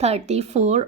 34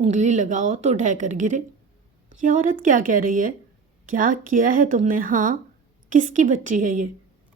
انگلی لگاؤ تو ڈھہ کر گرے۔ یہ عورت کیا کہہ رہی ہے؟ کیا کیا ہے تم نے؟ ہاں، کس کی بچی ہے یہ؟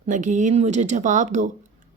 نگین مجھے جواب دو۔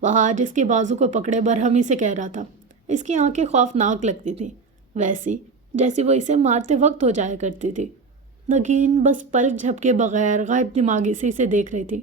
وہاج اس کے بازو کو پکڑے برہمی سے کہہ رہا تھا۔ اس کی آنکھیں خوفناک لگتی تھیں، ویسی جیسی وہ اسے مارتے وقت ہو جایا کرتی تھی۔ نگین بس پلک جھپکے بغیر غائب دماغی سے اسے دیکھ رہی تھی۔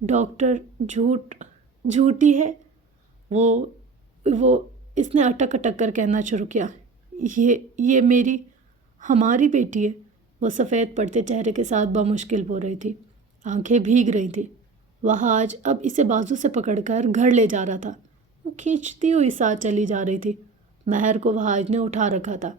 ڈاکٹر جھوٹی ہے وہ اس نے اٹک اٹک کر کہنا شروع کیا۔ یہ ہماری بیٹی ہے۔ وہ سفید پڑتے چہرے کے ساتھ بمشکل بول رہی تھی، آنکھیں بھیگ رہی تھی۔ وہاج اب اسے بازو سے پکڑ کر گھر لے جا رہا تھا۔ وہ کھینچتی ہوئی ساتھ چلی جا رہی تھی۔ مہر کو وہاج نے اٹھا رکھا تھا۔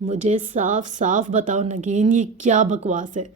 مجھے صاف صاف بتاؤ نگین، یہ کیا بکواس ہے؟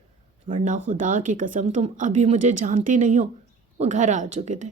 ورنہ خدا کی قسم تم ابھی مجھے جانتی نہیں ہو۔ وہ گھر آ چکے تھے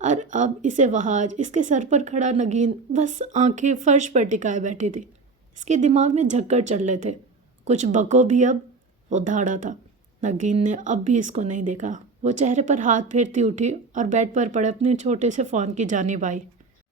اور اب اسے وہاج اس کے سر پر کھڑا نگین بس آنکھیں فرش پر ٹکائے بیٹھی تھی۔ اس کے دماغ میں جھکڑ چڑھ رہے تھے۔ کچھ بکو بھی اب۔ وہ دھاڑا تھا۔ نگین نے اب بھی اس کو نہیں دیکھا۔ وہ چہرے پر ہاتھ پھیرتی اٹھی اور بیڈ پر پڑے اپنے چھوٹے سے فون کی جانب آئی۔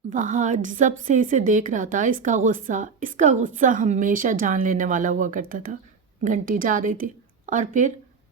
وہاج ضبط سے اسے دیکھ رہا تھا۔ اس کا غصہ ہمیشہ جان لینے والا ہوا کرتا تھا۔ گھنٹی جا رہی تھی اور پھر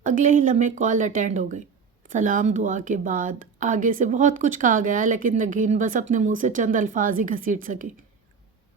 اگلے ہی لمحے کال اٹینڈ ہو گئی۔ سلام دعا کے بعد آگے سے بہت کچھ کہا گیا، لیکن نگین بس اپنے منہ سے چند الفاظ ہی گھسیٹ سکی۔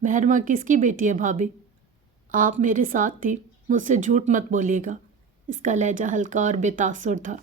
مہرماں کس کی بیٹی ہے بھابھی؟ آپ میرے ساتھ تھی، مجھ سے جھوٹ مت بولیے گا۔ اس کا لہجہ ہلکا اور بے تاثر تھا۔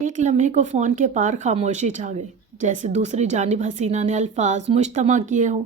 ایک لمحے کو فون کے پار خاموشی چھا گئی، جیسے دوسری جانب حسینہ نے الفاظ مجتمع کیے ہوں۔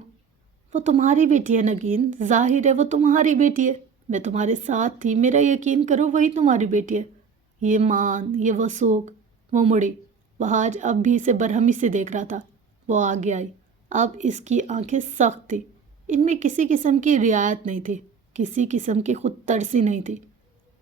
وہ تمہاری بیٹی ہے نگین، ظاہر ہے وہ تمہاری بیٹی ہے۔ میں تمہارے ساتھ تھی، میرا یقین کرو وہی تمہاری بیٹی ہے۔ یہ مان، یہ وثوق۔ وہ مڑی۔ وہاج اب بھی اسے برہمی سے دیکھ رہا تھا۔ وہ آگے آئی۔ اب اس کی آنکھیں سخت تھی، ان میں کسی قسم کی رعایت نہیں تھی، کسی قسم کی خود ترسی نہیں تھی۔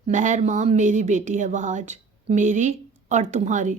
مہر ماں میری بیٹی ہے وہاج، میری اور تمہاری،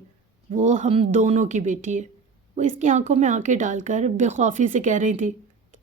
وہ ہم دونوں کی بیٹی ہے۔ وہ اس کی آنکھوں میں آنکھیں ڈال کر بے خوفی سے کہہ رہی تھی۔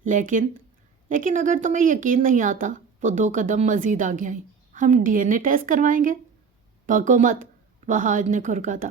لیکن اگر تمہیں یقین نہیں آتا، وہ 2 قدم مزید آگے آئیں۔ ہم ڈی این اے ٹیسٹ کروائیں گے؟ بکو مت، وہاج نے کھرکا تھا۔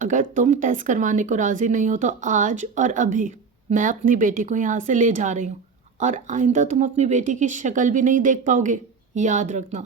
اگر تم ٹیسٹ کروانے کو راضی نہیں ہو تو آج اور ابھی میں اپنی بیٹی کو یہاں سے لے جا رہی ہوں، اور آئندہ تم اپنی بیٹی کی شکل بھی نہیں دیکھ پاؤ گے، یاد رکھنا۔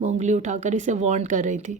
وہ انگلی اٹھا کر اسے وارن کر رہی تھی۔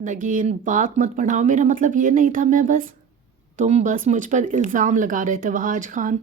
نگین بات مت بڑھاؤ، میرا مطلب یہ نہیں تھا، تم بس مجھ پر الزام لگا رہے تھے وہاج خان،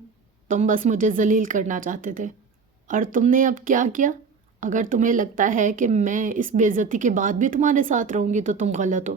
تم بس مجھے ذلیل کرنا چاہتے تھے، اور تم نے اب کیا کیا؟ اگر تمہیں لگتا ہے کہ میں اس بے عزتی کے بعد بھی تمہارے ساتھ رہوں گی تو تم غلط ہو۔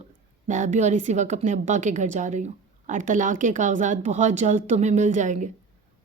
میں ابھی اور اسی وقت اپنے ابا کے گھر جا رہی ہوں، اور طلاق کے کاغذات بہت جلد تمہیں مل جائیں گے۔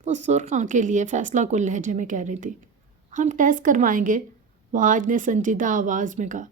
وہ سرخ آنکھیں لیے فیصلہ کن لہجے میں کہہ رہی تھی۔ ہم ٹیسٹ کروائیں گے، وہاج نے سنجیدہ آواز میں کہا۔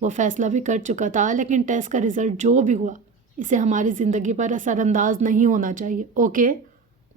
وہ فیصلہ بھی کر چکا تھا، لیکن ٹیسٹ کا رزلٹ جو بھی ہوا اسے ہماری زندگی پر اثر انداز نہیں ہونا چاہیے، اوکے؟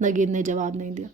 نگین نے جواب نہیں دیا۔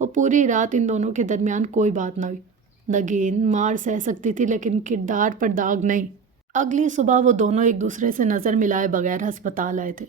وہ پوری رات ان دونوں کے درمیان کوئی بات نہ ہوئی۔ نگین مار سہ سکتی تھی، لیکن کردار پر داغ نہیں۔ اگلی صبح وہ دونوں ایک دوسرے سے نظر ملائے بغیر ہسپتال آئے تھے۔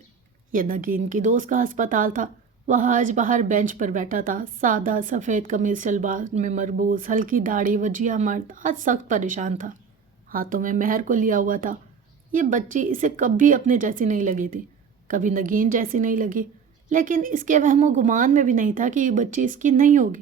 یہ نگین کی دوست کا ہسپتال تھا۔ وہاج باہر بینچ پر بیٹھا تھا، سادہ سفید قمیض شلوار میں مربوط، ہلکی داڑھی، وجیہ مرد، آج سخت پریشان تھا۔ ہاتھوں میں مہر کو لیا ہوا تھا۔ یہ بچی اسے کبھی اپنے جیسی نہیں لگی تھی، کبھی نگین جیسی نہیں لگی، لیکن اس کے وہم و گمان میں بھی نہیں تھا کہ یہ بچی اس کی نہیں ہوگی۔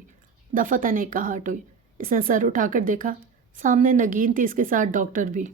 دفتن ایک کہاٹ ہوئی۔ اس نے سر اٹھا کر دیکھا، سامنے نگین تھی، اس کے ساتھ ڈاکٹر بھی۔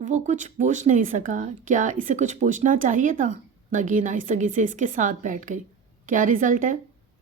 وہ کچھ پوچھ نہیں سکا۔ کیا اسے کچھ پوچھنا چاہیے تھا؟ نگین آہستگی سے اس کے ساتھ بیٹھ گئی۔ کیا رزلٹ ہے؟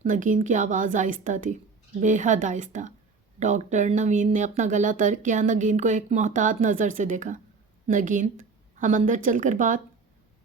نگین کی آواز آہستہ تھی، بے حد آہستہ۔ ڈاکٹر نوین نے اپنا گلا تر کیا، نگین کو ایک محتاط نظر سے دیکھا۔ نگین، ہم اندر چل کر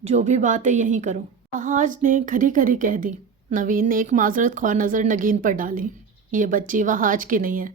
جو بھی بات ہے یہیں کرو، وہاج نے کھری کھری کہہ دی۔ نوین نے ایک معذرت خواہ نظر نگین پر ڈالی۔ یہ بچی وہاج کی نہیں ہے۔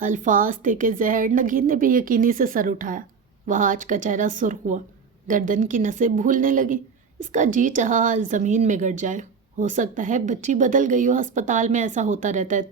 الفاظ تھے کہ زہر۔ نگین نے بھی یقینی سے سر اٹھایا۔ وہاج کا چہرہ سرخ ہوا، گردن کی نسیں بھولنے لگی۔ اس کا جی چاہا زمین میں گڑ جائے۔ ہو سکتا ہے بچی بدل گئی ہو، ہسپتال میں ایسا ہوتا رہتا ہے۔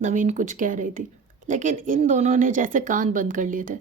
نوین کچھ کہہ رہی تھی، لیکن ان دونوں نے جیسے کان بند کر لیے تھے۔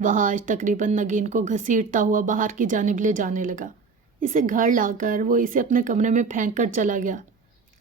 وہاج تقریباً نگین کو گھسیٹتا ہوا باہر کی جانب لے جانے لگا۔ اسے گھر لا کر وہ اسے اپنے کمرے میں پھینک کر چلا گیا۔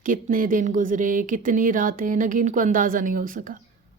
کتنے دن گزرے، کتنی راتیں، نگین کو اندازہ نہیں ہو سکا۔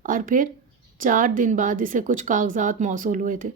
اور پھر 4 دن بعد اسے کچھ کاغذات موصول ہوئے تھے۔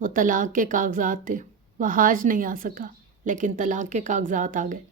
وہ طلاق کے کاغذات تھے۔ وہاج نہیں آ سکا، لیکن طلاق کے کاغذات آ گئے۔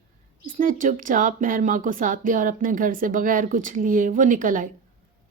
اس نے چپ چاپ مہر ماں کو ساتھ لیا اور اپنے گھر سے بغیر کچھ لیے وہ نکل آئی۔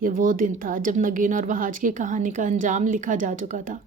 یہ وہ دن تھا جب نگین اور وہاج کی کہانی کا انجام لکھا جا چکا تھا،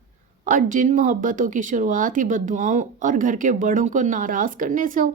اور جن محبتوں کی شروعات ہی بددعاؤں اور گھر کے بڑوں کو ناراض کرنے سے ہو،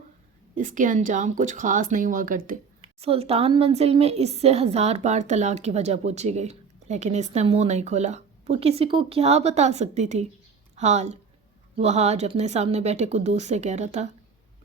اس کے انجام کچھ خاص نہیں ہوا کرتے۔ سلطان منزل میں اس سے 1000 بار طلاق کی وجہ پوچھی گئی، لیکن اس نے منہ نہیں کھولا۔ وہ کسی کو کیا بتا سکتی تھی؟ حال وہاج اپنے سامنے بیٹھے قدوس سے کہہ رہا تھا،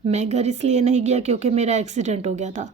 میں گھر اس لیے نہیں گیا کیونکہ میرا ایکسیڈنٹ ہو گیا تھا۔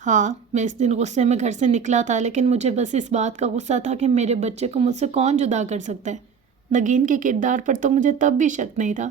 ہاں، میں اس دن غصے میں گھر سے نکلا تھا، لیکن مجھے بس اس بات کا غصہ تھا کہ میرے بچے کو مجھ سے کون جدا کر سکتا ہے۔ نگین کے کردار پر تو مجھے تب بھی شک نہیں تھا،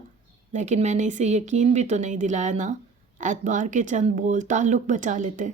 لیکن میں نے اسے یقین بھی تو نہیں دلایا نا۔ اعتبار کے چند بول تعلق بچا لیتے۔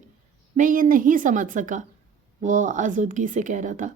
میں یہ نہیں سمجھ سکا، وہ آزودگی سے کہہ رہا تھا۔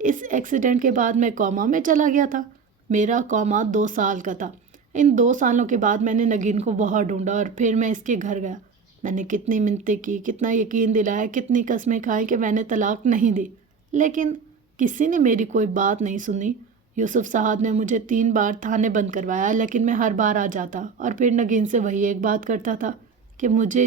اس ایکسیڈنٹ کے بعد میں کوما میں چلا گیا تھا۔ میرا کوما 2 سال کا تھا۔ ان 2 سالوں کے بعد میں نے نگین کو بہت ڈھونڈا اور پھر میں اس کے گھر گیا۔ میں نے کتنی منتیں کی، کتنا یقین دلایا، کتنی قسمیں کھائیں کہ میں نے طلاق نہیں دی، لیکن کسی نے میری کوئی بات نہیں سنی۔ یوسف صاحب نے مجھے 3 بار تھانے بند کروایا، لیکن میں ہر بار آ جاتا اور پھر نگین سے وہی ایک بات کرتا تھا کہ مجھے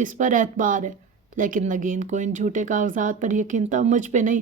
اس پر اعتبار ہے، لیکن نگین کو ان جھوٹے کاغذات پر یقین تھا، مجھ پہ نہیں۔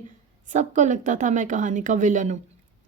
سب کو لگتا تھا میں کہانی کا ویلن ہوں،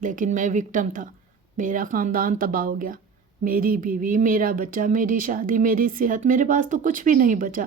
لیکن میں وکٹم تھا۔ میرا خاندان تباہ ہو گیا، میری بیوی، میرا بچہ، میری شادی، میری صحت، میرے پاس تو کچھ بھی نہیں بچا۔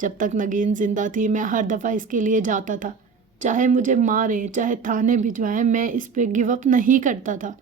جب تک نگین زندہ تھی میں ہر دفعہ اس کے لیے جاتا تھا، چاہے مجھے ماریں، چاہے تھانے بھجوائیں، میں اس پہ گیو اپ نہیں کرتا تھا۔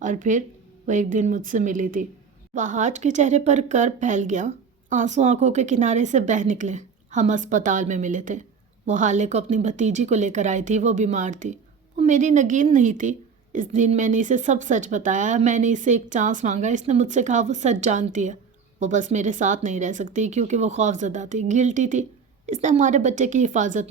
اور پھر وہ ایک دن مجھ سے ملی تھی۔ وہاج کے چہرے پر کرب پھیل گیا، آنسو آنکھوں کے کنارے سے بہہ نکلے۔ ہم اسپتال میں ملے تھے۔ وہ حالے کو اپنی بھتیجی کو لے کر آئی تھی، وہ بیمار تھی۔ وہ میری نگین نہیں تھی۔ اس دن میں نے اسے سب سچ بتایا، میں نے اسے ایک چانس مانگا۔ اس نے مجھ سے کہا وہ سچ جانتی ہے، وہ بس میرے ساتھ نہیں رہ سکتی کیونکہ وہ خوف زدہ تھی، گلٹی تھی۔ اس نے ہمارے بچے کی حفاظت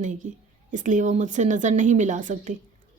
نہیں کی، اس لیے وہ مجھ سے نظر نہیں ملا سکتی۔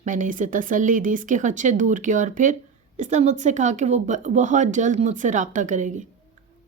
میں نے اسے تسلی دی، اس کے خدشے دور کیے، اور پھر اس نے مجھ سے کہا کہ وہ بہت جلد مجھ سے رابطہ کرے گی۔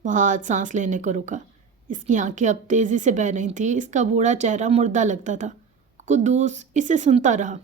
وہ آج سانس لینے کو رکا۔ اس کی آنکھیں اب تیزی سے بہہ رہی تھیں، اس کا بوڑھا چہرہ مردہ لگتا تھا۔ قدوس اسے سنتا رہا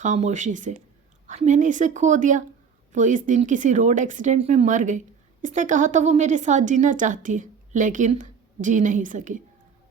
خاموشی سے، اور میں نے اسے کھو دیا۔ وہ اس دن کسی روڈ ایکسیڈنٹ میں مر گئی۔ اس نے کہا تھا وہ میرے ساتھ جینا چاہتی ہے، لیکن جی نہیں سکی۔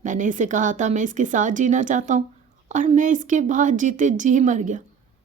میں نے اسے کہا تھا میں اس کے ساتھ جینا چاہتا ہوں، اور میں اس کے بعد جیتے جی مر گیا۔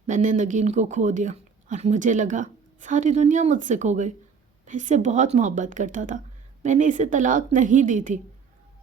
میں نے نگین کو کھو دیا، اور مجھے لگا ساری دنیا مجھ سے کھو گئی۔ میں اس سے بہت محبت کرتا تھا، میں نے اسے طلاق نہیں دی تھی۔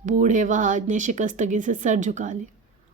بوڑھے وہاج نے شکستگی سے سر جھکا لی۔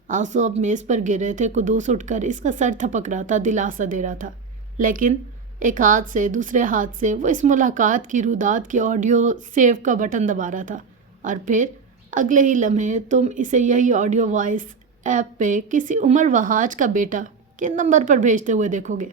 آنسو اب میز پر گر رہے تھے۔ قدوس اٹھ کر اس کا سر تھپک رہا تھا، دلاسا دے رہا تھا، لیکن ایک ہاتھ سے دوسرے ہاتھ سے وہ اس ملاقات کی روداد کی آڈیو سیو کا بٹن دبا رہا تھا، اور پھر اگلے ہی لمحے تم اسے یہی آڈیو وائس ایپ پہ کسی عمر وہاج کا بیٹا کے نمبر پر بھیجتے ہوئے دیکھو گے۔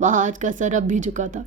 وہاج کا سر اب بھی جھکا تھا۔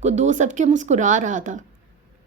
قدوس اب کے مسکرا رہا تھا۔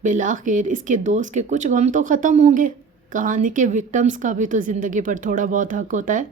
بالآخر اس کے دوست کے کچھ غم تو ختم ہوں گے۔ کہانی کے وکٹمز کا بھی تو زندگی پر تھوڑا بہت حق ہوتا ہے۔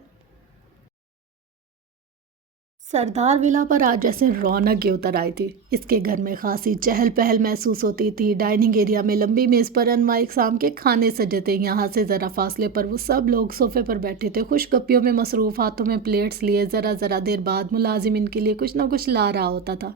سردار ولا پر آج جیسے رونق ہی اتر آئی تھی۔ اس کے گھر میں خاصی چہل پہل محسوس ہوتی تھی۔ ڈائننگ ایریا میں لمبی میز پر انواع اقسام کے کھانے سجے تھے۔ یہاں سے ذرا فاصلے پر وہ سب لوگ صوفے پر بیٹھے تھے، خوش گپیوں میں مصروف، ہاتھوں میں پلیٹس لیے۔ ذرا دیر بعد ملازم ان کے لیے کچھ نہ کچھ لا رہا ہوتا تھا۔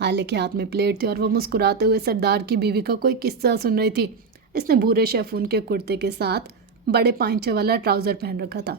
حالے کے ہاتھ میں پلیٹ تھی اور وہ مسکراتے ہوئے سردار کی بیوی کا کوئی قصہ سن رہی تھی۔ اس نے بھورے شیفون کے کرتے کے ساتھ بڑے پائنچے والا ٹراؤزر پہن رکھا تھا،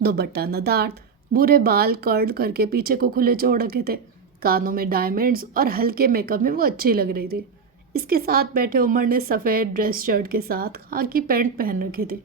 دوپٹہ ندارت، بورے بال کرل کر کے پیچھے کو کھلے چھوڑ رکھے تھے۔ کانوں میں ڈائمنڈز اور ہلکے میک اپ میں وہ اچھی لگ رہی تھی۔ اس کے ساتھ بیٹھے عمر نے سفید ڈریس شرٹ کے ساتھ خاکی پینٹ پہن رکھی تھی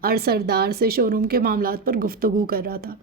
اور سردار سے شو روم کے معاملات پر گفتگو کر رہا تھا۔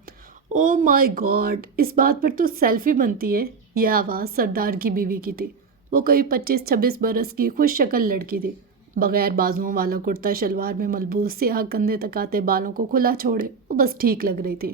او مائی گاڈ، اس بات پر تو سیلفی بنتی ہے۔ یہ آواز سردار کی بیوی کی تھی۔ وہ کوئی 25-26 برس کی خوش شکل لڑکی تھی، بغیر بازوؤں والا کرتا شلوار میں ملبوس، سیاہ کندھے تک آتے بالوں کو کھلا چھوڑے وہ بس ٹھیک لگ رہی تھی۔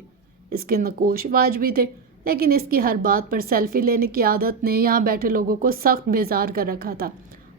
اس کے نقوش واجبی تھے، لیکن اس کی ہر بات پر سیلفی لینے کی عادت نے یہاں بیٹھے لوگوں کو سخت بیزار کر رکھا تھا۔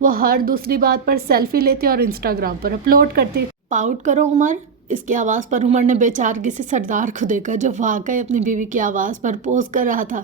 وہ ہر دوسری بات پر سیلفی لیتی اور انسٹاگرام پر اپلوڈ کرتی۔ پاؤٹ کرو عمر، اس کی آواز پر عمر نے بے چارگی سے سردار کو دیکھا، جو واقعی اپنی بیوی کی آواز پر پوز کر رہا تھا۔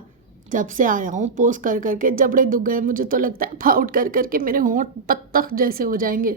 جب سے آیا ہوں پوز کر کر کے جبڑے دکھ گئے، مجھے تو لگتا ہے پاؤٹ کر کر کے میرے ہونٹ بطخ جیسے ہو جائیں گے،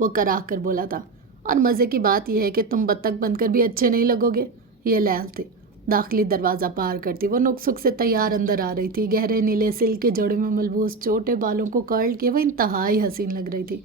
وہ کراہ کر بولا تھا۔ اور مزے کی بات یہ ہے کہ تم بطخ بن کر بھی اچھے نہیں لگو گے۔ یہ لیل تھی، داخلی دروازہ پار کرتی وہ نک سے تیار اندر آ رہی تھی۔ گہرے نیلے سلک کے جوڑے میں ملبوس چھوٹے بالوں کو کرل کیے وہ انتہائی حسین لگ رہی تھی۔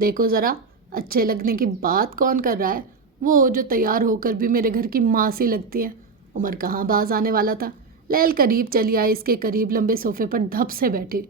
دیکھو ذرا، اچھے لگنے کی بات کون کر رہا ہے؟ وہ جو تیار ہو کر بھی میرے گھر کی ماں سی لگتی ہے۔ عمر کہاں باز آنے والا تھا، لیل قریب چلی آئی، اس کے قریب لمبے صوفے پر دھپ سے بیٹھی۔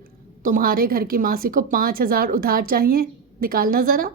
تمہارے گھر کی ماسی کو 5,000 ادھار چاہیے، نکالنا ذرا۔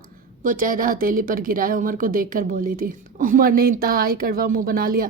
وہ چہرہ ہتھیلی پر گرائے عمر کو دیکھ کر بولی تھی۔ عمر نے انتہائی کڑوا منہ بنا لیا،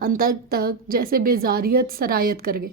اندر تک جیسے بیزاریت سرایت کر گئی۔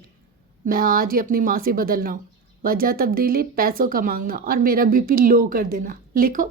میں آج ہی اپنی ماسی بدلنا ہوں، وجہ تبدیلی پیسوں کا مانگنا اور میرا بی پی لو کر دینا، لکھو۔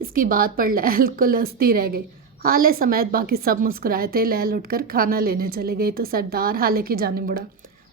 اس کی بات پر لیل کلستی رہ گئی۔ حالے سمیت باقی سب مسکرائے تھے۔ لیل اٹھ کر کھانا لینے چلے گئی تو سردار حالے کی جانب مڑا۔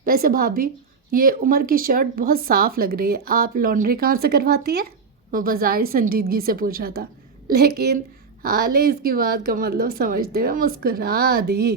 ویسے بھابھی، یہ عمر کی شرٹ بہت صاف لگ رہی ہے، آپ لانڈری کہاں سے کرواتی ہیں؟ وہ بظاہر سنجیدگی سے پوچھ رہا تھا، لیکن حالے اس کی بات کا مطلب سمجھتے ہوئے مسکرا دی۔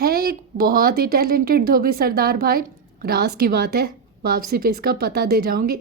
ہے ایک بہت ہی ٹیلنٹڈ دھوبی سردار بھائی، راز کی بات ہے، واپسی پہ اس کا پتہ دے جاؤں گی۔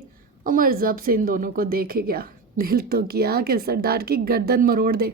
عمر ضبط سے ان دونوں کو دیکھے گیا، دل تو کیا کہ سردار کی گردن مروڑ دے۔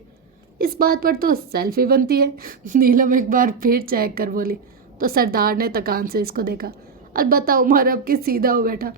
اس بات پر تو سیلفی بنتی ہے، نیلم ایک بار پھر چیک کر بولی تو سردار نے تکان سے اس کو دیکھا۔ البتہ عمر اب کے سیدھا ہو بیٹھا۔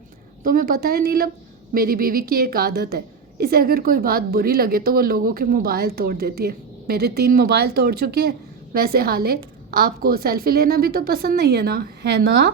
تمہیں پتہ ہے نیلم، میری بیوی کی ایک عادت ہے، اسے اگر کوئی بات بری لگے تو وہ لوگوں کے موبائل توڑ دیتی ہے۔ میرے 3 موبائل توڑ چکی ہے۔ ویسے حالے، آپ کو سیلفی لینا بھی تو پسند نہیں ہے نا؟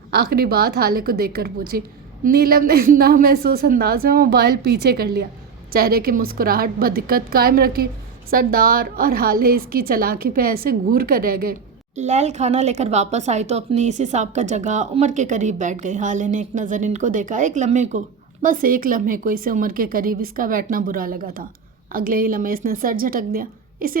آخری بات حالے کو دیکھ کر پوچھی۔ نیلم نے نامحسوس انداز میں موبائل پیچھے کر لیا، چہرے کی مسکراہٹ بدقت قائم رکھی۔ سردار اور حالے اس کی چالاکی پہ ایسے گھور کر رہ گئے۔ لیل کھانا لے کر واپس آئی تو اپنی اسی سابقہ جگہ عمر کے قریب بیٹھ گئی۔ حالے نے ایک نظر ان کو دیکھا، ایک لمحے کو، بس ایک لمحے کو اسے عمر کے قریب اس کا بیٹھنا برا لگا تھا۔ اگلے ہی لمحے اس نے سر جھٹک دیا۔ اسی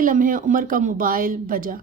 لمحے عمر کا موبائل بجا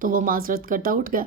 تو وہ معذرت کرتا اٹھ گیا۔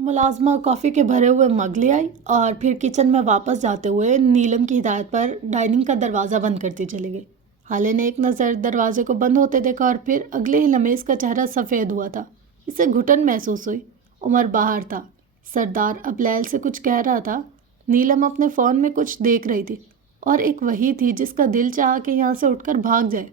ملازمہ کافی کے بھرے ہوئے مگ لے آئی اور پھر کچن میں واپس جاتے ہوئے نیلم کی ہدایت پر ڈائننگ کا دروازہ بند کرتی چلی گئی۔ حالے نے ایک نظر دروازے کو بند ہوتے دیکھا اور پھر اگلے ہی لمحے اس کا چہرہ سفید ہوا تھا۔ اسے گھٹن محسوس ہوئی۔ عمر باہر تھا۔ سردار اب لیل سے کچھ کہہ رہا تھا۔ نیلم اپنے فون میں کچھ دیکھ رہی تھی اور ایک وہی تھی جس کا دل چاہا کہ یہاں سے اٹھ کر بھاگ جائے۔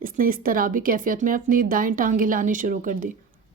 اس نے اس طرابی کیفیت میں اپنی دائیں ٹانگ ہلانی شروع کر دی،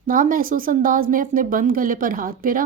نامحسوس انداز میں اپنے بند گلے پر ہاتھ پھیرا۔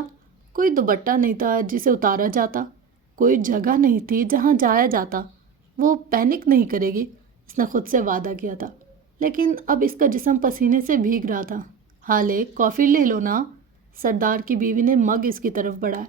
کوئی دوپٹہ نہیں تھا جسے اتارا جاتا، کوئی جگہ نہیں تھی جہاں جایا جاتا۔ وہ پینک نہیں کرے گی، اس نے خود سے وعدہ کیا تھا، لیکن اب اس کا جسم پسینے سے بھیگ رہا تھا۔ حالے، کافی لے لو نا۔ سردار کی بیوی نے مگ اس کی طرف بڑھایا۔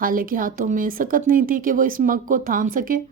حالے کے ہاتھوں میں سکت نہیں تھی کہ وہ اس مگ کو تھام سکے۔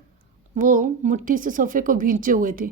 وہ مٹھی سے صوفے کو بھینچے ہوئے تھی،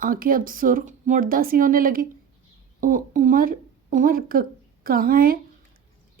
آنکھیں اب سرخ مردہ سی ہونے لگی۔ عمر کہاں ہے؟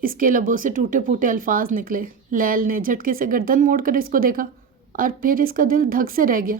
اس کے لبوں سے ٹوٹے پھوٹے الفاظ نکلے۔ لیل نے جھٹکے سے گردن موڑ کر اس کو دیکھا اور پھر اس کا دل دھک سے رہ گیا۔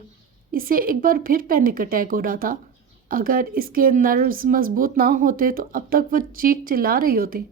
اسے ایک بار پھر پینک اٹیک ہو رہا تھا۔ اگر اس کے نروز مضبوط نہ ہوتے تو اب تک وہ چیخ چلا رہی ہوتی۔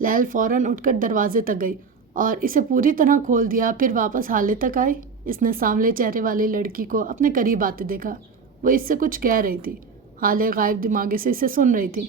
لیل فوراً اٹھ کر دروازے تک گئی اور اسے پوری طرح کھول دیا، پھر واپس حالے تک آئی۔ اس نے سانولے چہرے والی لڑکی کو اپنے قریب آتے دیکھا۔ وہ اس سے کچھ کہہ رہی تھی۔ حالے غائب دماغی سے اسے سن رہی تھی۔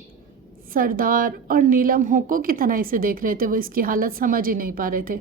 سردار اور نیلم ہونکوں کی طرح اسے دیکھ رہے تھے، وہ اس کی حالت سمجھ ہی نہیں پا رہے تھے۔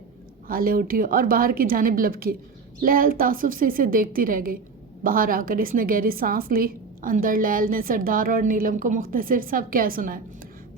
حالے اٹھی اور باہر کی جانب لپکی۔ لیل تعصب سے اسے دیکھتی رہ گئی۔ باہر آ کر اس نے گہری سانس لی۔ اندر لیل نے سردار اور نیلم کو مختصر سب کہہ سنایا۔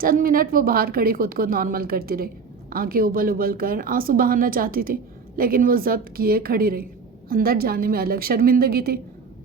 چند منٹ وہ باہر کھڑی خود کو نارمل کرتی رہی، آنکھیں ابل ابل کر آنسو بہانا چاہتی تھی، لیکن وہ ضبط کیے کھڑی رہی۔ اندر جانے میں الگ شرمندگی تھی۔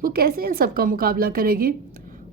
وہ کیسے ان سب کا مقابلہ کرے گی؟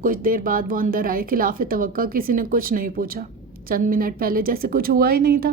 کچھ دیر بعد وہ اندر آئے۔ خلاف توقع کسی نے کچھ نہیں پوچھا۔ چند منٹ پہلے جیسے کچھ ہوا ہی نہیں تھا۔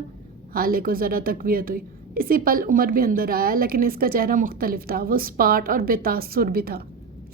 حالے کو ذرا تقویت ہوئی۔ اسی پل عمر بھی اندر آیا، لیکن اس کا چہرہ مختلف تھا۔ وہ اسپاٹ اور بے تاثر بھی تھا۔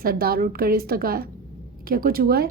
سردار اٹھ کر اس تک آیا۔ کیا کچھ ہوا ہے؟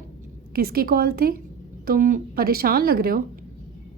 کس کی کال تھی؟ تم پریشان لگ رہے ہو۔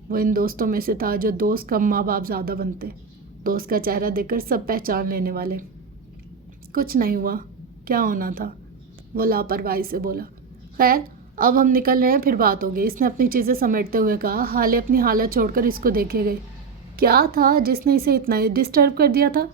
وہ ان دوستوں میں سے تھا جو دوست کم ماں باپ زیادہ بنتے، دوست کا چہرہ دیکھ کر سب پہچان لینے والے۔ کچھ نہیں ہوا، کیا ہونا تھا؟ وہ لاپرواہی سے بولا۔ خیر، اب ہم نکل رہے ہیں، پھر بات ہوگی، اس نے اپنی چیزیں سمیٹتے ہوئے کہا۔ حالے اپنی حالت چھوڑ کر اس کو دیکھے گئی۔ کیا تھا جس نے اسے اتنا ڈسٹرب کر دیا تھا؟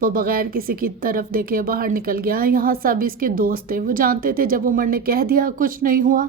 وہ بغیر کسی کی طرف دیکھے باہر نکل گیا۔ یہاں سب اس کے دوست تھے۔ وہ جانتے تھے جب عمر نے کہہ دیا کچھ نہیں ہوا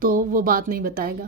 تو وہ بات نہیں بتائے گا۔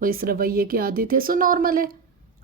وہ اس رویے کے عادی تھے، سو نارمل ہے۔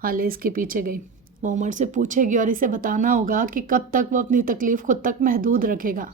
حالے اس کے پیچھے گئی۔ وہ عمر سے پوچھے گی اور اسے بتانا ہوگا کہ کب تک وہ اپنی تکلیف خود تک محدود رکھے گا۔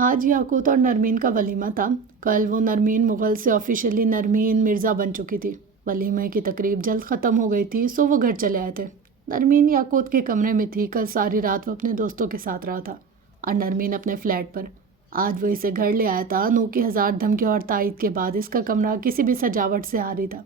آج یاقوت اور نرمین کا ولیمہ تھا۔ کل وہ نرمین مغل سے آفیشیلی نرمین مرزا بن چکی تھی۔ ولیمہ کی تقریب جلد ختم ہو گئی تھی، سو وہ گھر چلے آئے تھے۔ نرمین یاقوت کے کمرے میں تھی۔ کل ساری رات وہ اپنے دوستوں کے ساتھ رہا تھا اور نرمین اپنے فلیٹ پر۔ آج وہ اسے گھر لے آیا تھا۔ نو کی 1000 دھمکیوں اور تائید کے بعد اس کا کمرہ کسی بھی سجاوٹ سے عاری تھا۔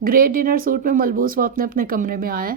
گرے ڈنر سوٹ میں ملبوس وہ اپنے اپنے کمرے میں آیا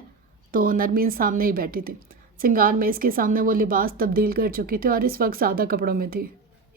تو نرمین سامنے ہی بیٹھی تھی۔ سنگار میں اس کے سامنے وہ لباس تبدیل کر چکی تھی اور اس وقت سادہ کپڑوں میں تھی۔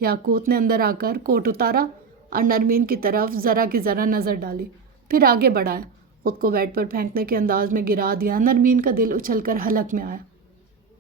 یاقوت نے اندر آ کر کوٹ اتارا اور نرمین کی طرف ذرا کی ذرا نظر ڈالی، پھر آگے بڑھایا، خود کو بیڈ پر پھینکنے کے انداز میں گرا دیا۔ نرمین کا دل اچھل کر حلق میں آیا۔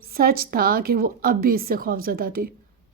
سچ تھا کہ وہ اب بھی اس سے خوفزدہ تھی۔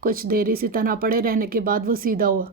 کچھ دیر اسی طرح پڑے رہنے کے بعد وہ سیدھا ہوا،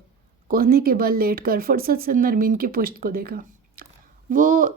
کوہنی کے بل لیٹ کر فرصت سے نرمین کی پشت کو دیکھا۔ وہ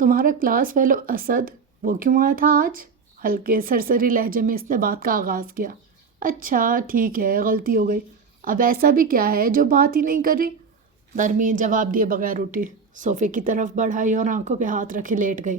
تمہارا کلاس فیلو اسد، وہ کیوں آیا تھا آج؟ ہلکے سرسری لہجے میں اس نے بات کا آغاز کیا۔ اچھا ٹھیک ہے، غلطی ہو گئی، اب ایسا بھی کیا ہے جو بات ہی نہیں کر رہی؟ نرمین جواب دیے بغیر اٹھی، صوفے کی طرف بڑھائی اور آنکھوں پہ ہاتھ رکھے لیٹ گئی۔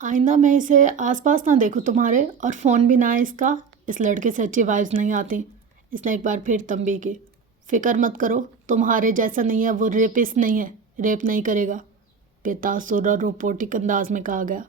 آئندہ میں اسے آس پاس نہ دیکھوں تمہارے، اور فون بھی نہ آئے اس کا، اس لڑکے سے اچھی وائبز نہیں آتی۔ اس نے ایک بار پھر تنبیہ کی۔ فکر مت کرو، تمہارے جیسا نہیں ہے، وہ ریپسٹ نہیں ہے، ریپ نہیں کرے گا، بے تاثر اور روبوٹک انداز میں کہا گیا۔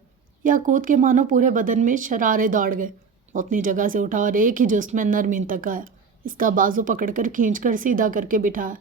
یاقوت کے مانو پورے بدن میں شرارے دوڑ گئے۔ وہ اپنی جگہ سے اٹھا اور ایک ہی جست میں نرمین تک آیا، اس کا بازو پکڑ کر کھینچ کر سیدھا کر کے بٹھایا۔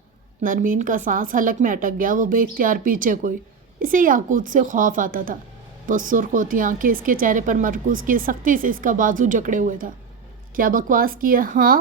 نرمین کا سانس حلق میں اٹک گیا، وہ بے اختیار پیچھے کوئی۔ اسے یاقوت سے خوف آتا تھا۔ وہ سرخ ہوتی آنکھیں اس کے چہرے پر مرکوز کیے سختی سے اس کا بازو جکڑے ہوئے تھا۔ کیا بکواس کی ہے ہاں؟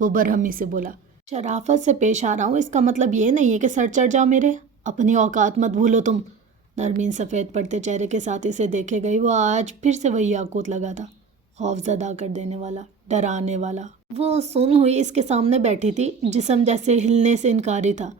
وہ برہمی سے بولا۔ شرافت سے پیش آ رہا ہوں، اس کا مطلب یہ نہیں ہے کہ سر چڑھ جاؤ میرے، اپنی اوقات مت بھولو تم۔ نرمین سفید پڑتے چہرے کے ساتھ اسے دیکھے گئی۔ وہ آج پھر سے وہی یاقوت لگا تھا، خوف زدہ کر دینے والا، ڈرانے والا۔ وہ سن ہوئی اس کے سامنے بیٹھی تھی، جسم جیسے ہلنے سے انکاری تھا۔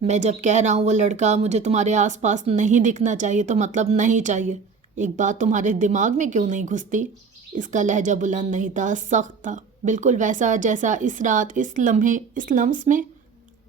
میں جب کہہ رہا ہوں وہ لڑکا مجھے تمہارے آس پاس نہیں دکھنا چاہیے تو مطلب نہیں چاہیے۔ ایک بات تمہارے دماغ میں کیوں نہیں گھستی؟ اس کا لہجہ بلند نہیں تھا، سخت تھا، بالکل ویسا جیسا اس رات، اس لمحے، اس لمس میں۔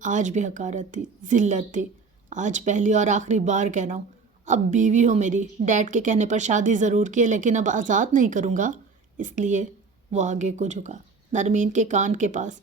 آج بھی حقارت تھی، ذلت تھی۔ آج پہلی اور آخری بار کہہ رہا ہوں، اب بیوی ہو میری، ڈیڈ کے کہنے پر شادی ضرور کی ہے لیکن اب آزاد نہیں کروں گا، اس لیے۔ وہ آگے کو جھکا نرمین کے کان کے پاس۔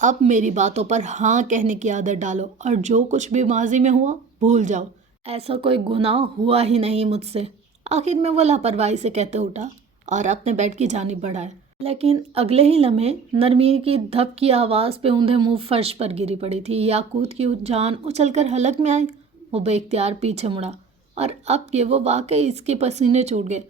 اب میری باتوں پر ہاں کہنے کی عادت ڈالو اور جو کچھ بھی ماضی میں ہوا بھول جاؤ۔ ایسا کوئی گناہ ہوا ہی نہیں مجھ سے۔ آخر میں وہ لاپرواہی سے کہتے اٹھا اور اپنے بیڈ کی جانب بڑھایا، لیکن اگلے ہی لمحے نرمین کی دھپ کی آواز پہ اوندھے منہ فرش پر گری پڑی تھی۔ یاقوت کی جان اچھل کر حلق میں آئی۔ وہ بے اختیار پیچھے مڑا اور اب کہ وہ واقعی اس کے پسینے چھوٹ گئے۔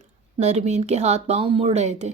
نرمین کے ہاتھ پاؤں مڑ رہے تھے۔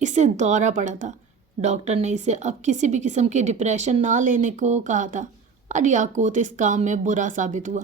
اسے دورہ پڑا تھا۔ ڈاکٹر نے اسے اب کسی بھی قسم کی ڈپریشن نہ لینے کو کہا تھا اور یاقوت اس کام میں برا ثابت ہوا۔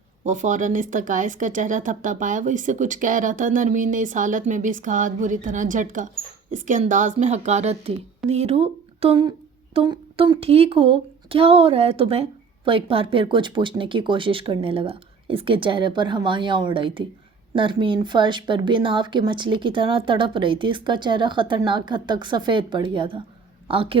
وہ فوراً استقاع، اس کا چہرہ تھپتا پایا۔ وہ اس سے کچھ کہہ رہا تھا۔ نرمین نے اس حالت میں بھی اس کا ہاتھ بری طرح جھٹکا۔ اس کے انداز میں حقارت تھی۔ نیرو تم ٹھیک ہو؟ کیا ہو رہا ہے تمہیں؟ وہ ایک بار پھر کچھ پوچھنے کی کوشش کرنے لگا۔ اس کے چہرے پر ہوائیاں اڑ رہی تھی۔ نرمین فرش پر بے ناو کی مچھلی کی طرح تڑپ رہی تھی۔ اس کا چہرہ خطرناک حد تک سفید پڑ گیا تھا، آنکھیں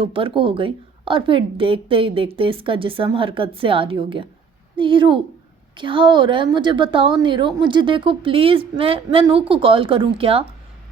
اوپر کو ہو گئی اور پھر دیکھتے ہی دیکھتے اس کا جسم حرکت سے عاری ہو گیا۔ نیرو کیا ہو رہا ہے؟ مجھے بتاؤ نیرو، مجھے دیکھو پلیز، میں نو کو کال کروں کیا؟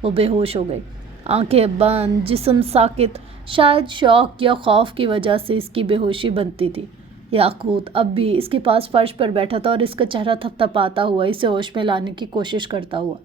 وہ بے ہوش ہو گئی، آنکھیں بند، جسم ساکت۔ شاید شوق یا خوف کی وجہ سے اس کی بے ہوشی بنتی تھی۔ یاقوت اب بھی اس کے پاس فرش پر بیٹھا تھا اور اس کا چہرہ تھپتھپاتا ہوا اسے ہوش میں لانے کی کوشش کرتا ہوا،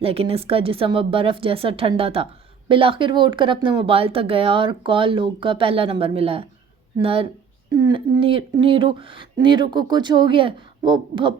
لیکن اس کا جسم اب برف جیسا ٹھنڈا تھا۔ بالآخر وہ اٹھ کر اپنے موبائل تک گیا اور کال لوگ کا پہلا نمبر ملایا۔ نیرو کو کچھ ہو گیا ہے، وہ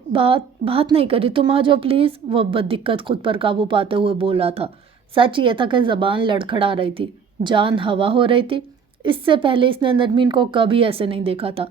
بات نہیں کری، تم آ جاؤ پلیز، وہ بدقت خود پر قابو پاتے ہوئے بولا تھا۔ سچ یہ تھا کہ زبان لڑکھڑا رہی تھی، جان ہوا ہو رہی تھی۔ اس سے پہلے اس نے نرمین کو کبھی ایسے نہیں دیکھا تھا۔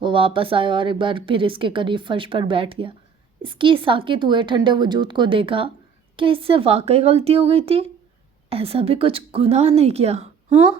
وہ واپس آیا اور ایک بار پھر اس کے قریب فرش پر بیٹھ گیا۔ اس کی ساکت ہوئے ٹھنڈے وجود کو دیکھا۔ کیا اس سے واقعی غلطی ہو گئی تھی؟ ایسا بھی کچھ گناہ نہیں کیا ہاں؟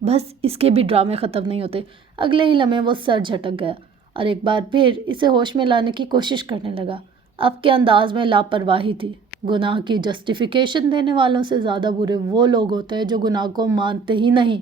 بس اس کے بھی ڈرامے ختم نہیں ہوتے۔ اگلے ہی لمحے وہ سر جھٹک گیا اور ایک بار پھر اسے ہوش میں لانے کی کوشش کرنے لگا۔ اب کے انداز میں لاپرواہی تھی۔ گناہ کی جسٹیفیکیشن دینے والوں سے زیادہ برے وہ لوگ ہوتے ہیں جو گناہ کو مانتے ہی نہیں۔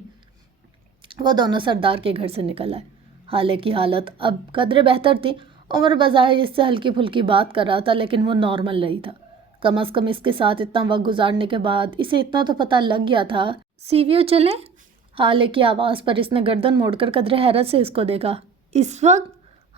وہ دونوں سردار کے گھر سے نکل آئے۔ حالے کی حالت اب قدرے بہتر تھی۔ عمر بظاہر اس سے ہلکی پھلکی بات کر رہا تھا لیکن وہ نارمل نہیں تھا۔ کم از کم اس کے ساتھ اتنا وقت گزارنے کے بعد اسے اتنا تو پتہ لگ گیا تھا۔ سیویو چلیں؟ حالے کی آواز پر اس نے گردن موڑ کر قدرے حیرت سے اس کو دیکھا۔ اس وقت؟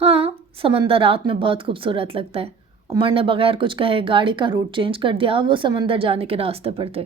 ہاں، سمندر رات میں بہت خوبصورت لگتا ہے۔ عمر نے بغیر کچھ کہے گاڑی کا روٹ چینج کر دیا۔ وہ سمندر جانے کے راستے پر تھے۔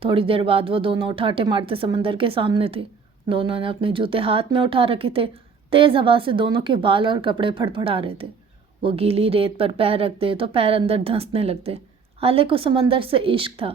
تھوڑی دیر بعد وہ دونوں ٹھاٹے مارتے سمندر کے سامنے تھے۔ دونوں نے اپنے جوتے ہاتھ میں اٹھا رکھے تھے۔ تیز ہوا سے دونوں کے بال اور کپڑے پھڑ پھڑا رہے تھے۔ وہ گیلی ریت پر پیر رکھتے تو پیر اندر دھنسنے لگتے۔ حالے کو سمندر سے عشق تھا۔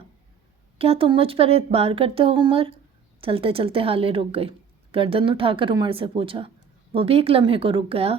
کیا تم مجھ پر اعتبار کرتے ہو عمر؟ چلتے چلتے حالے رک گئی۔ گردن اٹھا کر عمر سے پوچھا۔ وہ بھی ایک لمحے کو رک گیا۔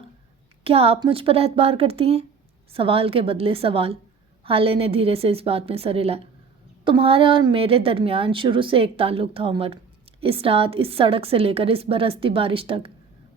کیا آپ مجھ پر اعتبار کرتی ہیں؟ سوال کے بدلے سوال۔ حالے نے دھیرے سے اس بات میں سر ہلایا۔ تمہارے اور میرے درمیان شروع سے ایک تعلق تھا عمر، اس رات، اس سڑک سے لے کر اس برستی بارش تک۔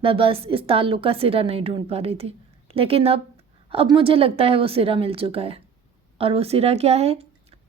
میں بس اس تعلق کا سرا نہیں ڈھونڈ پا رہی تھی، لیکن اب مجھے لگتا ہے وہ سرا مل چکا ہے۔ اور وہ سرا کیا ہے؟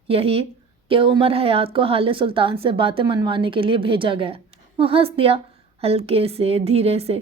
یہی کہ عمر حیات کو حالے سلطان سے باتیں منوانے کے لیے بھیجا گیا۔ وہ ہنس دیا، ہلکے سے، دھیرے سے۔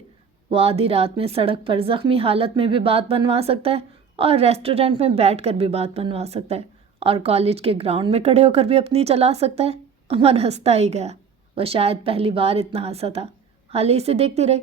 وہ آدھی رات میں سڑک پر زخمی حالت میں بھی بات بنوا سکتا ہے، اور ریسٹورنٹ میں بیٹھ کر بھی بات بنوا سکتا ہے، اور کالج کے گراؤنڈ میں کھڑے ہو کر بھی اپنی چلا سکتا ہے۔ عمر ہنستا ہی گیا۔ وہ شاید پہلی بار اتنا ہنسا تھا۔ حالے اسے دیکھتی رہی۔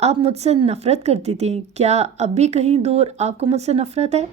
آپ مجھ سے نفرت کرتی تھیں، کیا اب بھی کہیں دور آپ کو مجھ سے نفرت ہے؟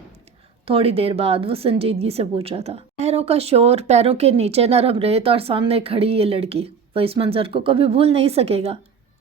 تھوڑی دیر بعد وہ سنجیدگی سے پوچھ رہا تھا۔ پیروں کا شور، پیروں کے نیچے نرم ریت، اور سامنے کھڑی یہ لڑکی، وہ اس منظر کو کبھی بھول نہیں سکے گا۔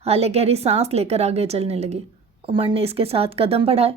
حالے گہری سانس لے کر آگے چلنے لگی۔ عمر نے اس کے ساتھ قدم بڑھائے۔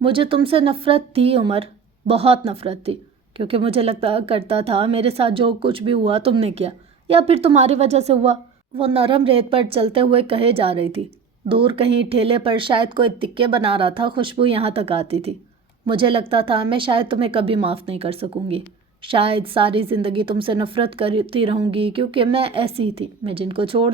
مجھے تم سے نفرت تھی عمر، بہت نفرت تھی، کیونکہ مجھے لگتا کرتا تھا میرے ساتھ جو کچھ بھی ہوا تم نے کیا، یا پھر تمہاری وجہ سے ہوا۔ وہ نرم ریت پر چلتے ہوئے کہے جا رہی تھی۔ دور کہیں ٹھیلے پر شاید کوئی تکے بنا رہا تھا، خوشبو یہاں تک آتی تھی۔ مجھے لگتا تھا میں شاید تمہیں کبھی معاف نہیں کر سکوں گی، شاید ساری زندگی تم سے نفرت کرتی رہوں گی، کیونکہ میں ایسی ہی تھی۔ میں جن کو چھوڑ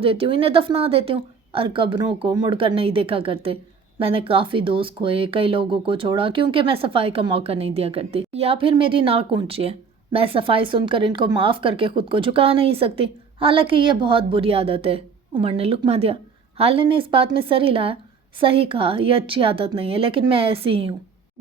دیتی ہوں انہیں دفنا دیتی ہوں، اور قبروں کو مڑ کر نہیں دیکھا کرتے۔ میں نے کافی دوست کھوئے، کئی لوگوں کو چھوڑا، کیونکہ میں صفائی کا موقع نہیں دیا کرتی، یا پھر میری ناک اونچی ہے۔ میں صفائی سن کر ان کو معاف کر کے خود کو جھکا نہیں سکتی، حالانکہ یہ بہت بری عادت ہے۔ عمر نے لقمہ دیا۔ حالے نے اس بات میں سر ہلایا۔ صحیح کہا، یہ اچھی عادت نہیں ہے، لیکن میں ایسی ہی ہوں،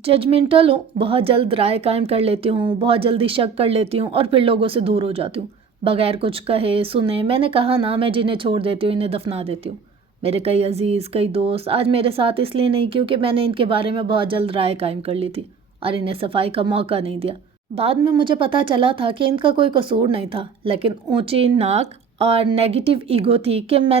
ججمنٹل ہوں، بہت جلد رائے قائم کر لیتی ہوں، بہت جلدی شک کر لیتی ہوں، اور پھر لوگوں سے دور ہو جاتی ہوں بغیر کچھ کہے سنے۔ میں نے کہا نا، میں جنہیں چھوڑ دیتی ہوں انہیں دفنا دیتی ہوں۔ میرے کئی عزیز، کئی دوست آج میرے ساتھ اس لیے نہیں کیونکہ میں نے ان کے بارے میں بہت جلد رائے قائم کر لی تھی اور انہیں صفائی کا موقع نہیں دیا۔ بعد میں مجھے پتہ چلا تھا کہ ان کا کوئی قصور نہیں تھا، لیکن اونچی ناک اور نیگیٹو ایگو تھی کہ میں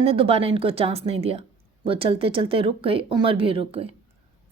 نے دوبارہ ان کو چانس نہیں دیا۔ وہ چلتے چلتے رک گئی، عمر بھی رک گئی۔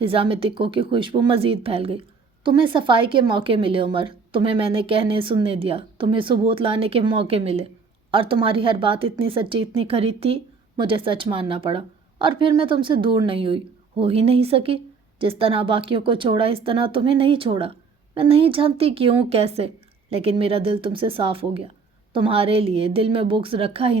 فضا میں تکوں کی خوشبو مزید پھیل گئی۔ تمہیں صفائی کے موقع ملے عمر، تمہیں میں نے کہنے سننے دیا، تمہیں ثبوت لانے کے موقع ملے، اور تمہاری ہر بات اتنی سچی، اتنی کھری تھی، مجھے سچ ماننا پڑا، اور پھر میں تم سے دور نہیں ہوئی، ہو ہی نہیں سکی۔ جس طرح باقیوں کو چھوڑا اس طرح تمہیں نہیں چھوڑا۔ میں نہیں جانتی کیوں، کیسے، لیکن میرا دل تم سے صاف ہو گیا۔ تمہارے لیے دل میں بغض رکھا ہی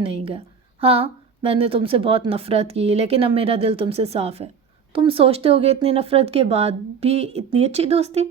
نہیں گیا۔ ہاں، میں نے تم سے بہت نفرت کی، لیکن اب میرا دل تم سے صاف ہے۔ تم سوچتے ہوگے اتنی نفرت کے بعد بھی اتنی اچھی دوستی؟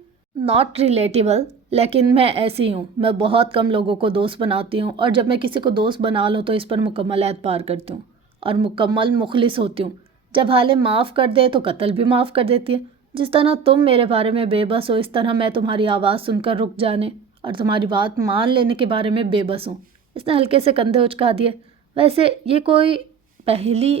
ناٹ ریلیٹیبل، لیکن میں ایسی ہوں، میں بہت کم لوگوں کو دوست بناتی ہوں، اور جب میں کسی کو دوست بنا لوں تو اس پر مکمل اعتبار کرتی ہوں اور مکمل مخلص ہوتی ہوں۔ جب حالے معاف کر دے تو قتل بھی معاف کر دیتی ہے۔ جس طرح تم میرے بارے میں بے بس ہو، اس طرح میں تمہاری آواز سن کر رک جانے اور تمہاری بات مان لینے کے بارے میں بے بس ہوں۔ اس نے ہلکے سے کندھے اچکا دیے۔ ویسے یہ کوئی پہلی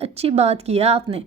اچھی بات کیا آپ نے؟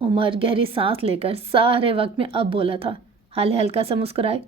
عمر گہری سانس لے کر سارے وقت میں اب بولا تھا۔ حالے ہلکا سا مسکرائی۔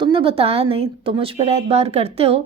تم نے بتایا نہیں، تم مجھ پر اعتبار کرتے ہو؟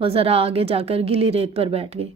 وہ ذرا آگے جا کر گیلی ریت پر بیٹھ گئی۔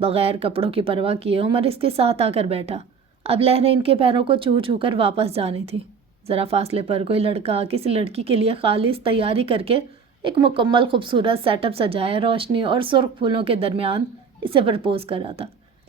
بغیر کپڑوں کی پرواہ کیے عمر اس کے ساتھ آ کر بیٹھا۔ اب لہریں ان کے پیروں کو چھو چھو کر واپس جانی تھی۔ ذرا فاصلے پر کوئی لڑکا کسی لڑکی کے لیے خالص تیاری کر کے ایک مکمل خوبصورت سیٹ اپ سجائے روشنی اور سرخ پھولوں کے درمیان اسے پرپوز کر رہا تھا۔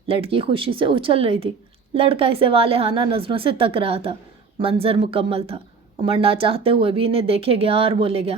لڑکی خوشی سے اچھل رہی تھی، لڑکا اسے والہانہ نظروں سے تک رہا تھا۔ منظر مکمل تھا۔ عمر نہ چاہتے ہوئے بھی انہیں دیکھے گیا اور بولے گیا،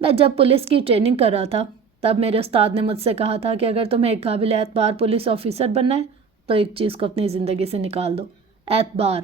میں جب پولیس کی ٹریننگ کر رہا تھا تب میرے استاد نے مجھ سے کہا تھا کہ اگر تمہیں ایک قابل اعتبار پولیس آفیسر بننا ہے تو ایک چیز کو اپنی زندگی سے نکال دو، اعتبار۔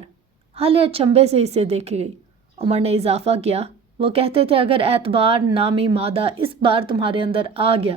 حالے اچنبھے سے اسے دیکھے گئی۔ عمر نے اضافہ کیا، وہ کہتے تھے اگر اعتبار نامی مادہ اس بار تمہارے اندر آ گیا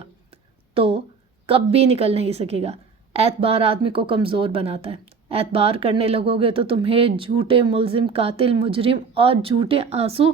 تو کبھی نکل نہیں سکے گا۔ اعتبار آدمی کو کمزور بناتا ہے۔ اعتبار کرنے لگو گے تو تمہیں جھوٹے ملزم، قاتل، مجرم اور جھوٹے آنسو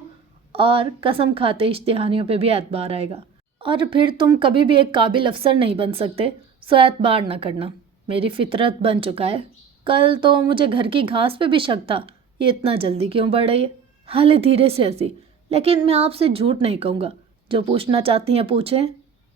اور قسم کھاتے اشتہاریوں پہ بھی اعتبار آئے گا، اور پھر تم کبھی بھی ایک قابل افسر نہیں بن سکتے۔ سو اعتبار نہ کرنا، میری فطرت بن چکا ہے۔ کل تو مجھے گھر کی گھاس پہ بھی شک تھا، یہ اتنا جلدی کیوں بڑھ رہی ہے؟ حالے دھیرے سے ہنسی۔ لیکن میں آپ سے جھوٹ نہیں کہوں گا، جو پوچھنا چاہتی ہیں پوچھیں۔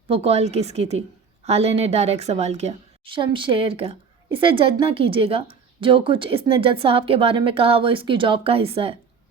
وہ کال کس کی تھی؟ حالے نے ڈائریکٹ سوال کیا۔ شمشیر کا۔ اسے جج نہ کیجیے گا، جو کچھ اس نے جج صاحب کے بارے میں کہا وہ اس کی جاب کا حصہ ہے۔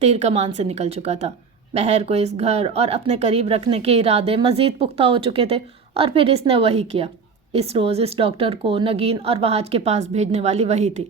تیر کمان سے نکل چکا تھا۔ مہر کو اس گھر اور اپنے قریب رکھنے کے ارادے مزید پختہ ہو چکے تھے، اور پھر اس نے وہی کیا۔ اس روز اس ڈاکٹر کو نگین اور وہاج کے پاس بھیجنے والی وہی تھی۔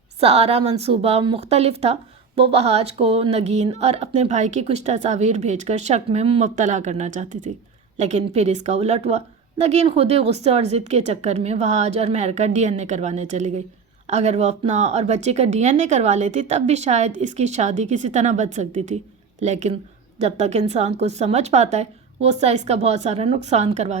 سارا منصوبہ مختلف تھا۔ وہ وہاج کو نگین اور اپنے بھائی کی کچھ تصاویر بھیج کر شک میں مبتلا کرنا چاہتی تھی، لیکن پھر اس کا الٹ ہوا۔ نگین خود ہی غصے اور ضد کے چکر میں وہاج اور مہر کا ڈی این اے کروانے چلی گئی۔ اگر وہ اپنا اور بچے کا ڈی این اے کروا لیتی تب بھی شاید اس کی شادی کسی طرح بچ سکتی تھی، لیکن جب تک انسان کچھ سمجھ پاتا ہے غصہ اس کا بہت سارا نقصان کروا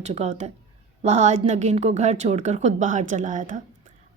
چکا ہوتا ہے۔ وہاج نگین کو گھر چھوڑ کر خود باہر چلا آیا تھا۔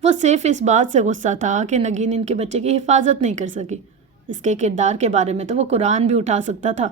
وہ صرف اس بات سے غصہ تھا کہ نگین ان کے بچے کی حفاظت نہیں کر سکی۔ اس کے کردار کے بارے میں تو وہ قرآن بھی اٹھا سکتا تھا۔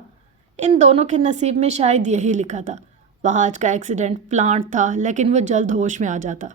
ان دونوں کے نصیب میں شاید یہی لکھا تھا۔ وہاج کا ایکسیڈنٹ پلانٹ تھا، لیکن وہ جلد ہوش میں آ جاتا۔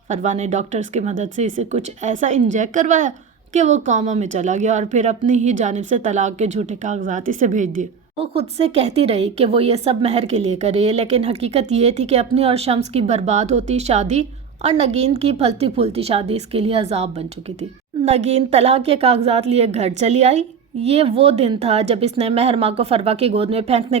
فروا نے ڈاکٹرز کی مدد سے اسے کچھ ایسا انجیکٹ کروایا کہ وہ کوما میں چلا گیا، اور پھر اپنی ہی جانب سے طلاق کے جھوٹے کاغذات اسے بھیج دیے۔ وہ خود سے کہتی رہی کہ وہ یہ سب مہر کے لیے کرے، لیکن حقیقت یہ تھی کہ اپنی اور شمس کی برباد ہوتی شادی اور نگین کی پھلتی پھولتی شادی اس کے لیے عذاب بن چکی تھی۔ نگین طلاق کے کاغذات لیے گھر چلی آئی۔ یہ وہ دن تھا جب اس نے مہر ماں کو فروا کی گود میں پھینکنے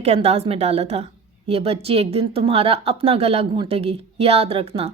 کے انداز میں ڈالا تھا۔ یہ بچی ایک دن تمہارا اپنا گلا گھونٹے گی، یاد رکھنا۔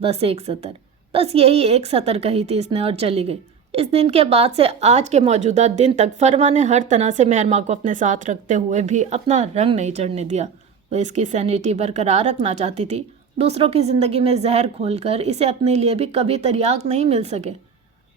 بس ایک سطر، بس یہی ایک سطر کہی تھی اس نے اور چلی گئی۔ اس دن کے بعد سے آج کے موجودہ دن تک فروا نے ہر طرح سے مہر ماں کو اپنے ساتھ رکھتے ہوئے بھی اپنا رنگ نہیں چڑھنے دیا۔ وہ اس کی سینیٹی برقرار رکھنا چاہتی تھی۔ دوسروں کی زندگی میں زہر کھول کر اسے اپنے لیے بھی کبھی تریاق نہیں مل سکے۔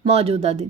موجودہ دن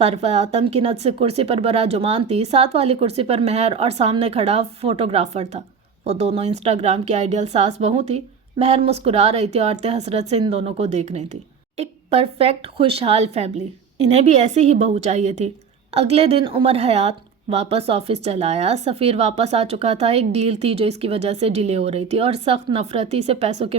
فروا تمکنت سے کرسی پر براجمان تھی۔ ساتھ والی کرسی پر مہر اور سامنے کھڑا فوٹوگرافر تھا۔ وہ دونوں انسٹاگرام کی آئیڈیل ساس بہو تھی۔ مہر مسکرا رہی تھی، عورتیں حسرت سے ان دونوں کو دیکھ رہی تھیں۔ ایک پرفیکٹ خوشحال فیملی، انہیں بھی ایسی ہی بہو چاہیے تھی۔ اگلے دن عمر حیات واپس آفس چلا آیا۔ سفیر واپس آ چکا تھا۔ ایک ڈیل تھی جو اس کی وجہ سے ڈیلے ہو رہی تھی، اور سخت نفرت تھی اسے پیسوں کے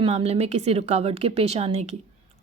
معاملے میں کسی رکاوٹ کے پیش آنے کی۔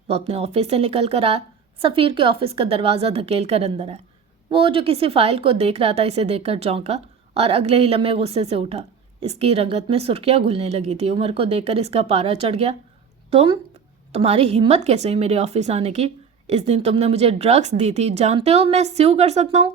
وہ اپنے آفس سے نکل کر آیا۔ سفیر کے آفس کا دروازہ دھکیل کر اندر آیا۔ وہ جو کسی فائل کو دیکھ رہا تھا اسے دیکھ کر چونکا، اور اگلے ہی لمحے غصے سے اٹھا۔ اس کی رنگت میں سرخیاں گھلنے لگی تھی۔ عمر کو دیکھ کر اس کا پارا چڑھ گیا۔ تمہاری ہمت کیسے ہوئی میرے آفس آنے کی؟ اس دن تم نے مجھے ڈرگس دی تھی، جانتے ہو میں سیو کر سکتا ہوں۔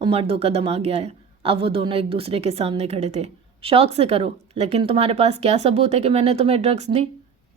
عمر 2 قدم آگے آیا۔ اب وہ دونوں ایک دوسرے کے سامنے کھڑے تھے۔ شوق سے کرو، لیکن تمہارے پاس کیا ثبوت ہے کہ میں نے تمہیں ڈرگس دی؟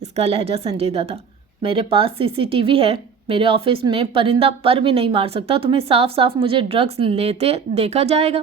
اس کا لہجہ سنجیدہ تھا۔ میرے پاس CCTV ہے، میرے آفس میں پرندہ پر بھی نہیں مار سکتا۔ تمہیں صاف صاف مجھے ڈرگس لیتے دیکھا جائے گا،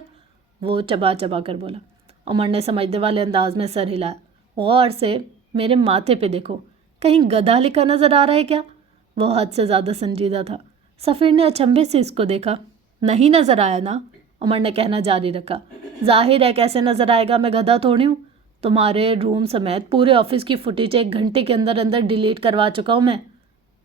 وہ چبا چبا کر بولا۔ عمر نے سمجھنے والے انداز میں سر ہلایا۔ غور سے میرے ماتھے پہ دیکھو، کہیں گدھا لکھا نظر آ رہا ہے کیا؟ وہ حد سے زیادہ سنجیدہ تھا۔ سفیر نے اچنبھے سے اس کو دیکھا۔ نہیں نظر آیا نا؟ عمر نے کہنا جاری رکھا۔ ظاہر ہے کیسے نظر آئے گا، میں گدھا تھوڑی ہوں۔ تمہارے روم سمیت پورے آفس کی فوٹیج 1 گھنٹے کے اندر اندر ڈیلیٹ کروا چکا ہوں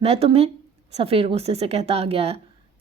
میں تمہیں، سفیر غصے سے کہتا آ گیا۔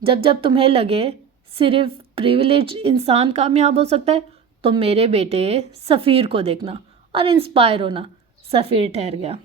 جب تمہیں لگے صرف پریویلیج انسان کامیاب ہو سکتا ہے تو میرے بیٹے سفیر کو دیکھنا اور انسپائر ہونا۔ سفیر ٹھہر گیا۔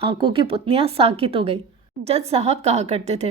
آنکھوں کی پتلیاں ساکت ہو گئی۔ جج صاحب کہا کرتے تھے،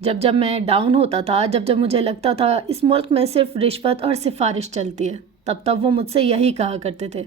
جب میں ڈاؤن ہوتا تھا، جب مجھے لگتا تھا اس ملک میں صرف رشوت اور سفارش چلتی ہے، تب وہ مجھ سے یہی کہا کرتے تھے،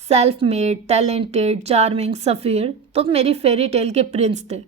سیلف میڈ، ٹیلنٹڈ، چارمنگ سفیر، تم میری فیری ٹیل کے پرنس تھے۔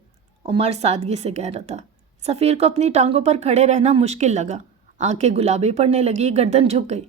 عمر سادگی سے کہہ رہا تھا۔ سفیر کو اپنی ٹانگوں پر کھڑے رہنا مشکل لگا۔ آنکھیں گلابی پڑنے لگی، گردن جھک گئی۔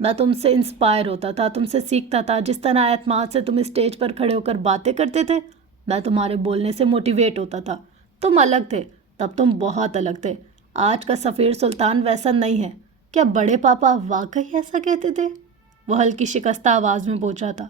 میں تم سے انسپائر ہوتا تھا، تم سے سیکھتا تھا۔ جس طرح اعتماد سے تم اسٹیج پر کھڑے ہو کر باتیں کرتے تھے، میں تمہارے بولنے سے موٹیویٹ ہوتا تھا۔ تم الگ تھے، تب تم بہت الگ تھے۔ آج کا سفیر سلطان ویسا نہیں ہے۔ کیا بڑے پاپا واقعی ایسا کہتے تھے؟ وہ ہلکی شکستہ آواز میں پوچھ رہا تھا۔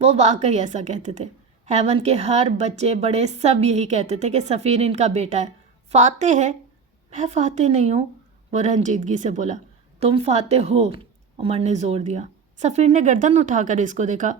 وہ واقعی ایسا کہتے تھے۔ ہیون کے ہر بچے بڑے سب یہی کہتے تھے کہ سفیر ان کا بیٹا ہے، فاتح ہے۔ میں فاتح نہیں ہوں، وہ رنجیدگی سے بولا۔ تم فاتح ہو، عمر نے زور دیا۔ سفیر نے گردن اٹھا کر اس کو دیکھا۔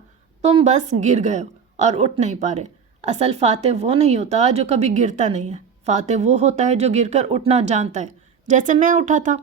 تم بس گر گئے ہو اور اٹھ نہیں پا رہے۔ اصل فاتح وہ نہیں ہوتا جو کبھی گرتا نہیں ہے، فاتح وہ ہوتا ہے جو گر کر اٹھنا جانتا ہے، جیسے میں اٹھا تھا۔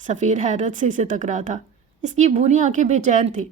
سفیر حیرت سے اسے تک رہا تھا۔ اس کی بھونی آنکھیں بے چین تھی۔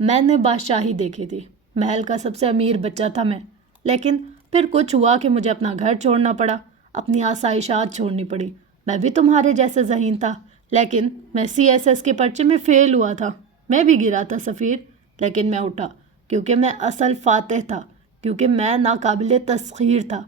میں نے بادشاہی دیکھی تھی، محل کا سب سے امیر بچہ تھا میں، لیکن پھر کچھ ہوا کہ مجھے اپنا گھر چھوڑنا پڑا، اپنی آسائشات چھوڑنی پڑی۔ میں بھی تمہارے جیسے ذہین تھا، لیکن میں CSS کے پرچے میں فیل ہوا تھا۔ میں بھی گرا تھا سفیر، لیکن میں اٹھا، کیونکہ میں اصل فاتح تھا، کیونکہ میں ناقابل تسخیر تھا۔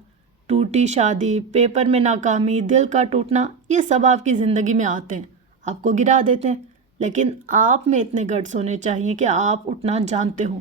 ٹوٹی شادی، پیپر میں ناکامی، دل کا ٹوٹنا، یہ سب آپ کی زندگی میں آتے ہیں، آپ کو گرا دیتے ہیں، لیکن آپ میں اتنے گٹس ہونے چاہیے کہ آپ اٹھنا جانتے ہوں۔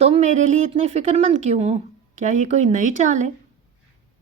تم میرے لیے اتنے فکر مند کیوں ہو؟ کیا یہ کوئی نئی چال ہے؟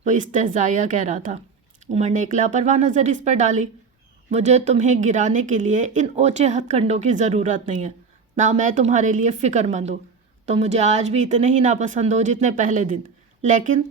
وہ استہزائیہ کہہ رہا تھا۔ عمر نے ایک لاپرواہ نظر اس پر ڈالی۔ مجھے تمہیں گرانے کے لیے ان اونچے ہتھ کنڈوں کی ضرورت نہیں ہے، نہ میں تمہارے لیے فکر مند ہوں۔ تم مجھے آج بھی اتنے ہی ناپسند ہو جتنے پہلے دن، لیکن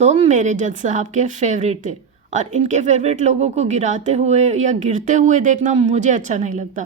تم میرے جج صاحب کے فیوریٹ تھے، اور ان کے فیوریٹ لوگوں کو گراتے ہوئے یا گرتے ہوئے دیکھنا مجھے اچھا نہیں لگتا۔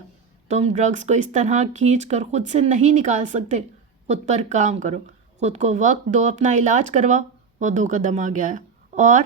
تم ڈرگز کو اس طرح کھینچ کر خود سے نہیں نکال سکتے۔ خود پر کام کرو، خود کو وقت دو، اپنا علاج کرواؤ۔ وہ 2 قدم آ گیا اور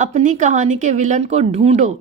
اپنی کہانی کے ولن کو ڈھونڈو۔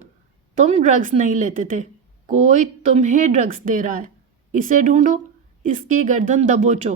تم ڈرگز نہیں لیتے تھے، کوئی تمہیں ڈرگز دے رہا ہے، اسے ڈھونڈو، اس کی گردن دبوچو۔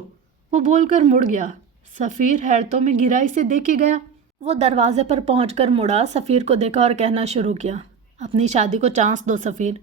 وہ بول کر مڑ گیا۔ سفیر حیرتوں میں گہرائی سے دیکھے گیا۔ وہ دروازے پر پہنچ کر مڑا، سفیر کو دیکھا اور کہنا شروع کیا، اپنی شادی کو چانس دو سفیر۔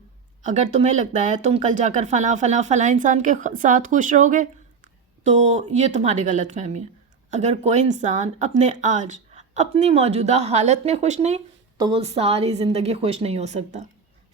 اگر تمہیں لگتا ہے تم کل جا کر فلاں فلاں فلاں انسان کے ساتھ خوش رہو گے تو یہ تمہاری غلط فہمی ہے۔ اگر کوئی انسان اپنی موجودہ حالت میں خوش نہیں تو وہ ساری زندگی خوش نہیں ہو سکتا۔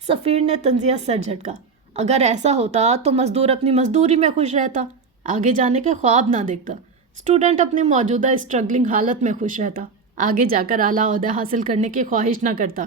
سفیر نے طنزیہ سر جھٹکا۔ اگر ایسا ہوتا تو مزدور اپنی مزدوری میں خوش رہتا، آگے جانے کے خواب نہ دیکھتا۔ اسٹوڈنٹ اپنی موجودہ اسٹرگلنگ حالت میں خوش رہتا، آگے جا کر اعلیٰ عہدہ حاصل کرنے کی خواہش نہ کرتا۔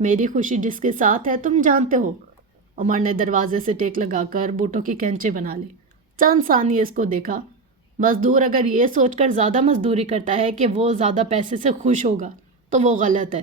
میری خوشی جس کے ساتھ ہے تم جانتے ہو۔ عمر نے دروازے سے ٹیک لگا کر بوٹوں کی کینچی بنا لی۔ چند ثانیے اس کو دیکھا۔ مزدور اگر یہ سوچ کر زیادہ مزدوری کرتا ہے کہ وہ زیادہ پیسے سے خوش ہوگا تو وہ غلط ہے۔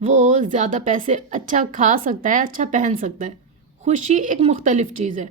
وہ زیادہ پیسے اچھا کھا سکتا ہے، اچھا پہن سکتا ہے۔ خوشی ایک مختلف چیز ہے،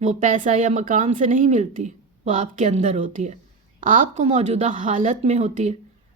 وہ پیسہ یا مقام سے نہیں ملتی، وہ آپ کے اندر ہوتی ہے، آپ کو موجودہ حالت میں ہوتی ہے۔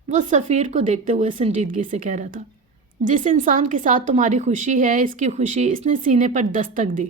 وہ سفیر کو دیکھتے ہوئے سنجیدگی سے کہہ رہا تھا، جس انسان کے ساتھ تمہاری خوشی ہے، اس کی خوشی اس نے سینے پر دستک دی،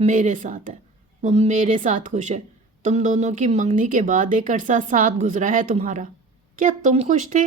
میرے ساتھ ہے، وہ میرے ساتھ خوش ہے۔ تم دونوں کی منگنی کے بعد ایک عرصہ ساتھ گزرا ہے تمہارا۔ کیا تم خوش تھے؟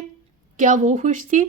کیا وہ خوش تھی؟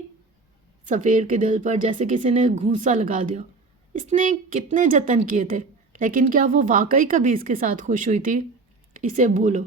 سفیر کے دل پر جیسے کسی نے گھونسا لگا دیا۔ اس نے کتنے جتن کیے تھے، لیکن کیا وہ واقعی کبھی اس کے ساتھ خوش ہوئی تھی؟ اسے بھولو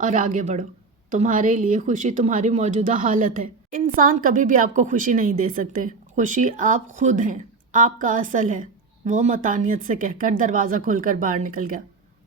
اور آگے بڑھو۔ تمہارے لیے خوشی تمہاری موجودہ حالت ہے۔ انسان کبھی بھی آپ کو خوشی نہیں دے سکتے۔ خوشی آپ خود ہیں، آپ کا اصل ہے۔ وہ متانیت سے کہہ کر دروازہ کھول کر باہر نکل گیا۔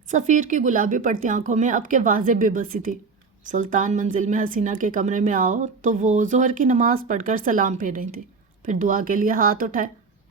سفیر کی گلابی پڑتی آنکھوں میں اب کے واضح بے بسی تھی۔ سلطان منزل میں حسینہ کے کمرے میں آؤ تو وہ ظہر کی نماز پڑھ کر سلام پھیر رہی تھی، پھر دعا کے لیے ہاتھ اٹھائے۔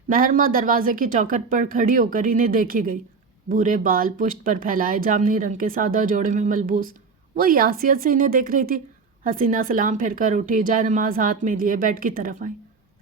مہرماں دروازے کی چوکھٹ پر کھڑی ہو کر انہیں دیکھی گئی۔ بھورے بال پشت پر پھیلائے، جامنی رنگ کے سادہ جوڑے میں ملبوس، وہ یاسیت سے انہیں دیکھ رہی تھی۔ حسینہ سلام پھیر کر اٹھی، جائے نماز ہاتھ میں لیے بیڈ کی طرف آئیں۔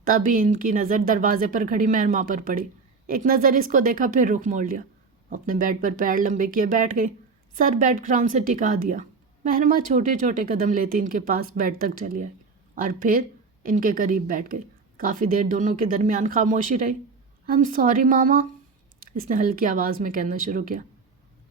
تبھی ان کی نظر دروازے پر کھڑی مہرماں پر پڑی۔ ایک نظر اس کو دیکھا، پھر رخ موڑ لیا۔ اپنے بیڈ پر پیر لمبے کیے بیٹھ گئی، سر بیڈ گراؤنڈ سے ٹکا دیا۔ مہرماں چھوٹے چھوٹے قدم لیتی ان کے پاس بیڈ تک چلی آئی اور پھر ان کے قریب بیٹھ گئی۔ کافی دیر دونوں کے درمیان خاموشی رہی۔ I'm sorry ماما، اس نے ہلکی آواز میں کہنا شروع کیا۔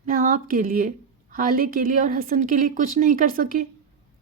میں آپ کے لیے، حالے کے لیے اور حسن کے لیے کچھ نہیں کر سکی،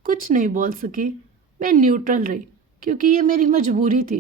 کچھ نہیں بول سکی۔ میں نیوٹرل رہی کیونکہ یہ میری مجبوری تھی۔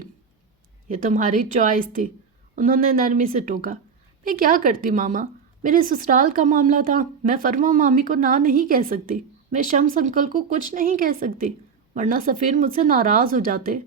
یہ تمہاری چوائس تھی، انہوں نے نرمی سے ٹوکا۔ میں کیا کرتی ماما، میرے سسرال کا معاملہ تھا، میں فرما مامی کو نہ نہیں کہہ سکتی، میں شمس انکل کو کچھ نہیں کہہ سکتی، ورنہ سفیر مجھ سے ناراض ہو جاتے۔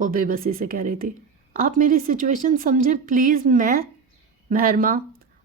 وہ بے بسی سے کہہ رہی تھی، آپ میری سچویشن سمجھیں پلیز۔ مہرماں،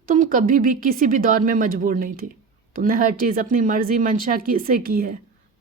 تم کبھی بھی کسی بھی دور میں مجبور نہیں تھی، تم نے ہر چیز اپنی مرضی منشا سے کی ہے۔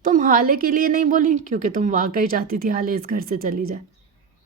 تم حالے کے لیے نہیں بولی کیونکہ تم واقعی چاہتی تھی حالے اس گھر سے چلی جائے۔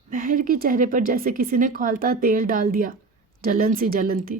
مہر کے چہرے پر جیسے کسی نے کھولتا تیل ڈال دیا، جلن سی جلن تھی۔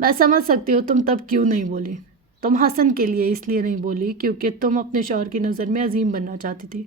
میں سمجھ سکتی ہوں تم تب کیوں نہیں بولی۔ تم حسن کے لیے اس لیے نہیں بولی کیونکہ تم اپنے شوہر کی نظر میں عظیم بننا چاہتی تھی۔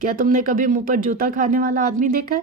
کیا تم نے کبھی منہ پر جوتا کھانے والا آدمی دیکھا ہے؟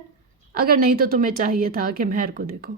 اگر نہیں تو تمہیں چاہیے تھا کہ مہر کو دیکھو۔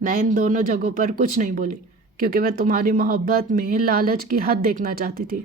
میں ان دونوں جگہوں پر کچھ نہیں بولی کیونکہ میں تمہاری محبت میں لالچ کی حد دیکھنا چاہتی تھی۔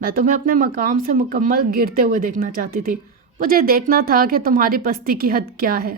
میں تمہیں اپنے مقام سے مکمل گرتے ہوئے دیکھنا چاہتی تھی۔ مجھے دیکھنا تھا کہ تمہاری پستی کی حد کیا ہے۔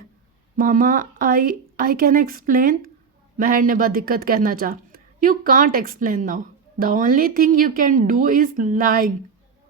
ماما، آئی کین ایکسپلین، مہر نے بدقت کہنا چاہا۔ You can't explain now, the only thing you can do is lying,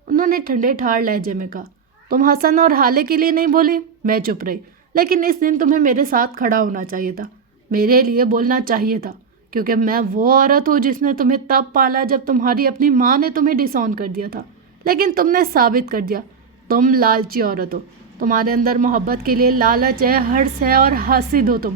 انہوں نے ٹھنڈے ٹھار لہجے میں کہا۔ تم حسن اور حالے کے لیے نہیں بولی، میں چپ رہی، لیکن اس دن تمہیں میرے ساتھ کھڑا ہونا چاہیے تھا، میرے لیے بولنا چاہیے تھا، کیونکہ میں وہ عورت ہوں جس نے تمہیں تب پالا جب تمہاری اپنی ماں نے تمہیں ڈس آن کر دیا تھا، لیکن تم نے ثابت کر دیا تم لالچی عورت ہو، تمہارے اندر محبت کے لیے لالچ ہے، حرص ہے اور حاسد ہو تم،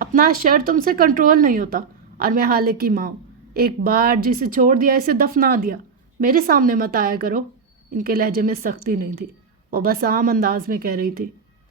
اپنا شر تم سے کنٹرول نہیں ہوتا، اور میں حالے کی ماں ہوں، ایک بار جسے چھوڑ دیا اسے دفنا دیا، میرے سامنے مت آیا کرو۔ ان کے لہجے میں سختی نہیں تھی، وہ بس عام انداز میں کہہ رہی تھی۔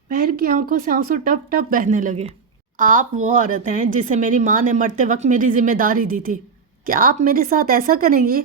مہر کی آنکھوں سے آنسو ٹپ ٹپ بہنے لگے۔ آپ وہ عورت ہیں جسے میری ماں نے مرتے وقت میری ذمہ داری دی تھی، کیا آپ میرے ساتھ ایسا کریں گی؟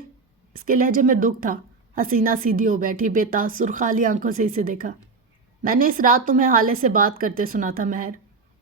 اس کے لہجے میں دکھ تھا۔ حسینہ سیدھی ہو بیٹھی، بے تاثر خالی آنکھوں سے اسے دیکھا۔ میں نے اس رات تمہیں حالے سے بات کرتے سنا تھا مہر،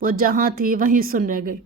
وہ جہاں تھی وہیں سن رہ گئی۔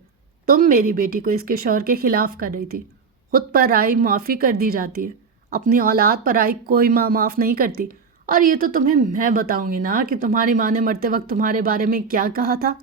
تم میری بیٹی کو اس کے شوہر کے خلاف کر رہی تھی۔ خود پر آئی معافی کر دی جاتی ہے، اپنی اولاد پر آئی کوئی ماں معاف نہیں کرتی۔ اور یہ تو تمہیں میں بتاؤں گی نا کہ تمہاری ماں نے مرتے وقت تمہارے بارے میں کیا کہا تھا۔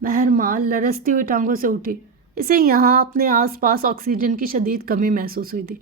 مہر مال لرزتی ہوئی ٹانگوں سے اٹھی۔ اسے یہاں اپنے آس پاس آکسیجن کی شدید کمی محسوس ہوئی تھی۔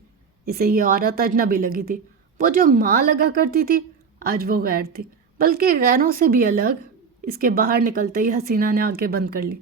اسے یہ عورت اجنبی لگی تھی۔ وہ جو ماں لگا کرتی تھی آج وہ غیر تھی، بلکہ غیروں سے بھی الگ۔ اس کے باہر نکلتے ہی حسینہ نے آنکھیں بند کر لی۔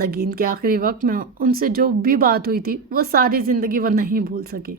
نگین کے آخری وقت میں ان سے جو بھی بات ہوئی تھی وہ ساری زندگی وہ نہیں بھول سکی۔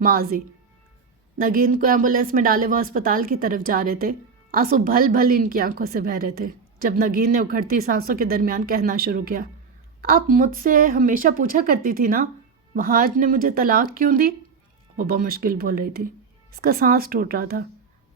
ماضی۔ نگین کو ایمبولینس میں ڈالے وہ اسپتال کی طرف جا رہے تھے۔ آنسو بھل بھل ان کی آنکھوں سے بہہ رہے تھے جب نگین نے اکھڑتی سانسوں کے درمیان کہنا شروع کیا، آپ مجھ سے ہمیشہ پوچھا کرتی تھی نا وہاج نے مجھے طلاق کیوں دی؟ وہ بمشکل بول رہی تھی، اس کا سانس ٹوٹ رہا تھا۔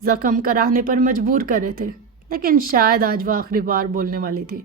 زخم کراہنے پر مجبور کر رہے تھے، لیکن شاید آج وہ آخری بار بولنے والی تھی۔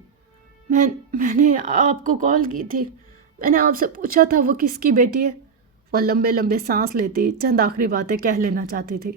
میں نے آپ کو کال کی تھی، میں نے آپ سے پوچھا تھا وہ کس کی بیٹی ہے۔ وہ لمبے لمبے سانس لیتی چند آخری باتیں کہہ لینا چاہتی تھی۔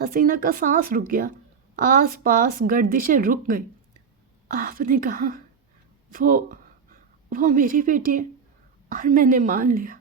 حسینہ کا سانس رک گیا، آس پاس گردشیں رک گئیں۔ آپ نے کہا وہ میری بیٹی ہے اور میں نے مان لیا۔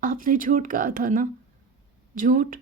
آپ نے جھوٹ کہا تھا نا، جھوٹ،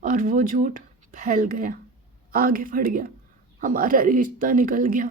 اور وہ جھوٹ پھیل گیا، آگے بڑھ گیا، ہمارا رشتہ نکل گیا۔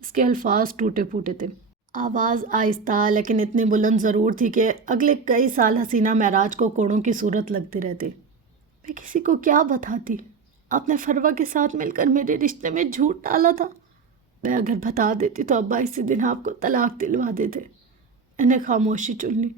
اس کے الفاظ ٹوٹے پھوٹے تھے، آواز آہستہ لیکن اتنی بلند ضرور تھی کہ اگلے کئی سال حسینہ معراج کو کوڑوں کی صورت لگتی رہتی۔ میں کسی کو کیا بتاتی؟ آپ نے فروہ کے ساتھ مل کر میرے رشتے میں جھوٹ ڈالا تھا۔ میں اگر بتا دیتی تو ابا اسی دن آپ کو طلاق دلوا دیتے۔ میں نے خاموشی چن لی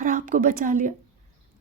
اور آپ کو بچا لیا۔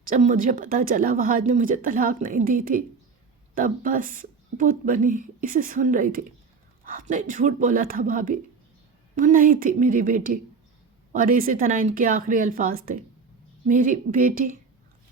جب مجھے پتہ چلا وہاج نے مجھے طلاق نہیں دی تھی تب بس بت بنی اسے سن رہی تھی۔ آپ نے جھوٹ بولا تھا بھابھی، وہ نہیں تھی میری بیٹی۔ اور اسی طرح ان کے آخری الفاظ تھے، میری بیٹی۔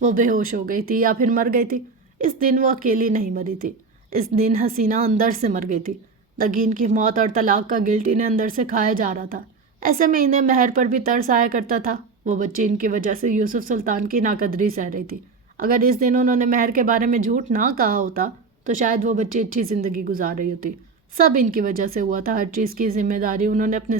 وہ بے ہوش ہو گئی تھی یا پھر مر گئی تھی۔ اس دن وہ اکیلی نہیں مری تھی، اس دن حسینہ اندر سے مر گئی تھی۔ نگین کی موت اور طلاق کا گلٹ انہیں اندر سے کھایا جا رہا تھا۔ ایسے میں انہیں مہر پر بھی ترس آیا کرتا تھا۔ وہ بچی ان کی وجہ سے یوسف سلطان کی ناقدری سہ رہی تھی۔ اگر اس دن انہوں نے مہر کے بارے میں جھوٹ نہ کہا ہوتا تو شاید وہ بچی اچھی زندگی گزار رہی ہوتی۔ سب ان کی وجہ سے ہوا تھا، ہر چیز کی ذمہ داری انہوں نے اپنے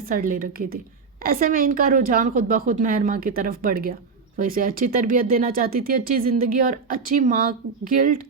سر لے رکھی تھی۔ ایسے میں ان کا رجحان خود بخود مہر ماں کی طرف بڑھ گیا۔ وہ اسے اچھی تربیت دینا چاہتی تھی، اچھی زندگی اور اچھی ماں۔ گلٹ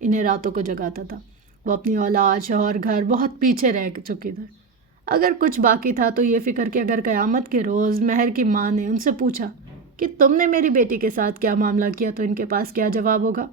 انہیں راتوں کو جگاتا تھا۔ وہ اپنی اولاد، شوہر، گھر بہت پیچھے رہ چکی تھے۔ اگر کچھ باقی تھا تو یہ فکر کہ اگر قیامت کے روز مہر کی ماں نے ان سے پوچھا کہ تم نے میری بیٹی کے ساتھ کیا معاملہ کیا تو ان کے پاس کیا جواب ہوگا۔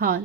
حال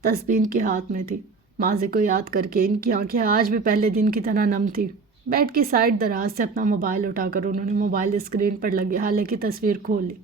تسبیح ان کے ہاتھ میں تھی۔ ماضی کو یاد کر کے ان کی آنکھیں آج بھی پہلے دن کی طرح نم تھی۔ بیڈ کی سائڈ دراز سے اپنا موبائل اٹھا کر انہوں نے موبائل اسکرین پر لگے حالے کی تصویر کھول لی۔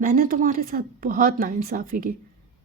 میں نے تمہارے ساتھ بہت ناانصافی کی۔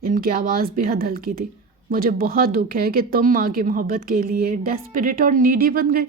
ان کی آواز بے حد ہلکی تھی۔ مجھے بہت دکھ ہے کہ تم ماں کی محبت کے لیے ڈیسپریٹ اور نیڈی بن گئی۔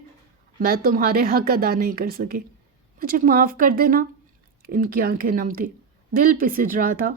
میں تمہارے حق ادا نہیں کر سکی، مجھے معاف کر دینا۔ ان کی آنکھیں نم تھی، دل پسج رہا تھا۔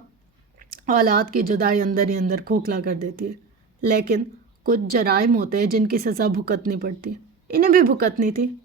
اولاد کی جدائی اندر ہی اندر کھوکھلا کر دیتی ہے، لیکن کچھ جرائم ہوتے ہیں جن کی سزا بھگتنی پڑتی ہے، انہیں بھی بھگتنی تھی۔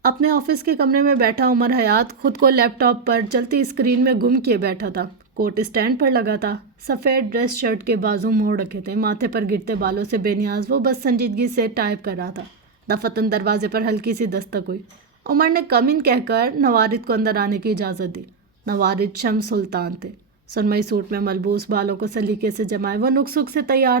اپنے آفس کے کمرے میں بیٹھا عمر حیات خود کو لیپ ٹاپ پر چلتی اسکرین میں گم کیے بیٹھا تھا۔ کوٹ اسٹینڈ پر لگا تھا، سفید ڈریس شرٹ کے بازو موڑ رکھے تھے، ماتھے پر گرتے بالوں سے بے نیاز وہ بس سنجیدگی سے ٹائپ کر رہا تھا۔ دفتن دروازے پر ہلکی سی دستک ہوئی۔ عمر نے کم ان کہہ کر نوارد کو اندر آنے کی اجازت دی۔ نوارد شمس سلطان تھے، سرمئی سوٹ میں ملبوس، بالوں کو سلیقے سے جمائے وہ نک سک سے تیار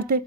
تھے۔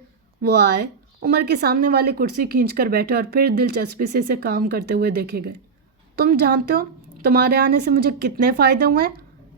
وہ آئے، عمر کے سامنے والی کرسی کھینچ کر بیٹھے اور پھر دلچسپی سے اسے کام کرتے ہوئے دیکھے گئے۔ تم جانتے ہو تمہارے آنے سے مجھے کتنے فائدے ہوئے ہیں؟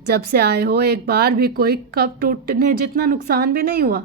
جب سے آئے ہو ایک بار بھی کوئی کپ ٹوٹنے جتنا نقصان بھی نہیں ہوا۔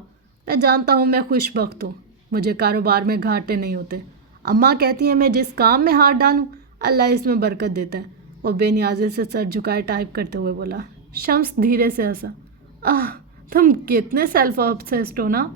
میں جانتا ہوں میں خوش بخت ہوں، مجھے کاروبار میں گھاٹے نہیں ہوتے۔ اماں کہتی ہیں میں جس کام میں ہاتھ ڈالوں اللہ اس میں برکت دیتا ہے۔ وہ بے نیازی سے سر جھکائے ٹائپ کرتے ہوئے بولا۔ شمس دھیرے سے ہنسا۔ تم کتنے سیلف آبسیسڈ ہو نا۔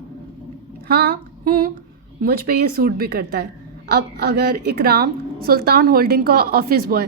ہاں ہوں، مجھ پہ یہ سوٹ بھی کرتا ہے۔ اب اگر اکرام سلطان ہولڈنگ کا آفس بوائے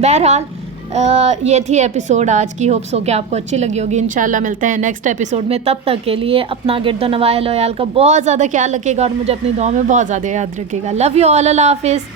بہرحال یہ تھی ایپیسوڈ آج کی. ہوپ سو کہ آپ کو اچھی لگی ہوگی. انشاءاللہ ملتے ہیں نیکسٹ ایپیسوڈ میں. تب تک کے لیے اپنا گرد و نواح عیال کا بہت زیادہ خیال رکھیے گا اور مجھے اپنی دعا میں بہت زیادہ یاد رکھیے گا. Love you all. اللہ حافظ.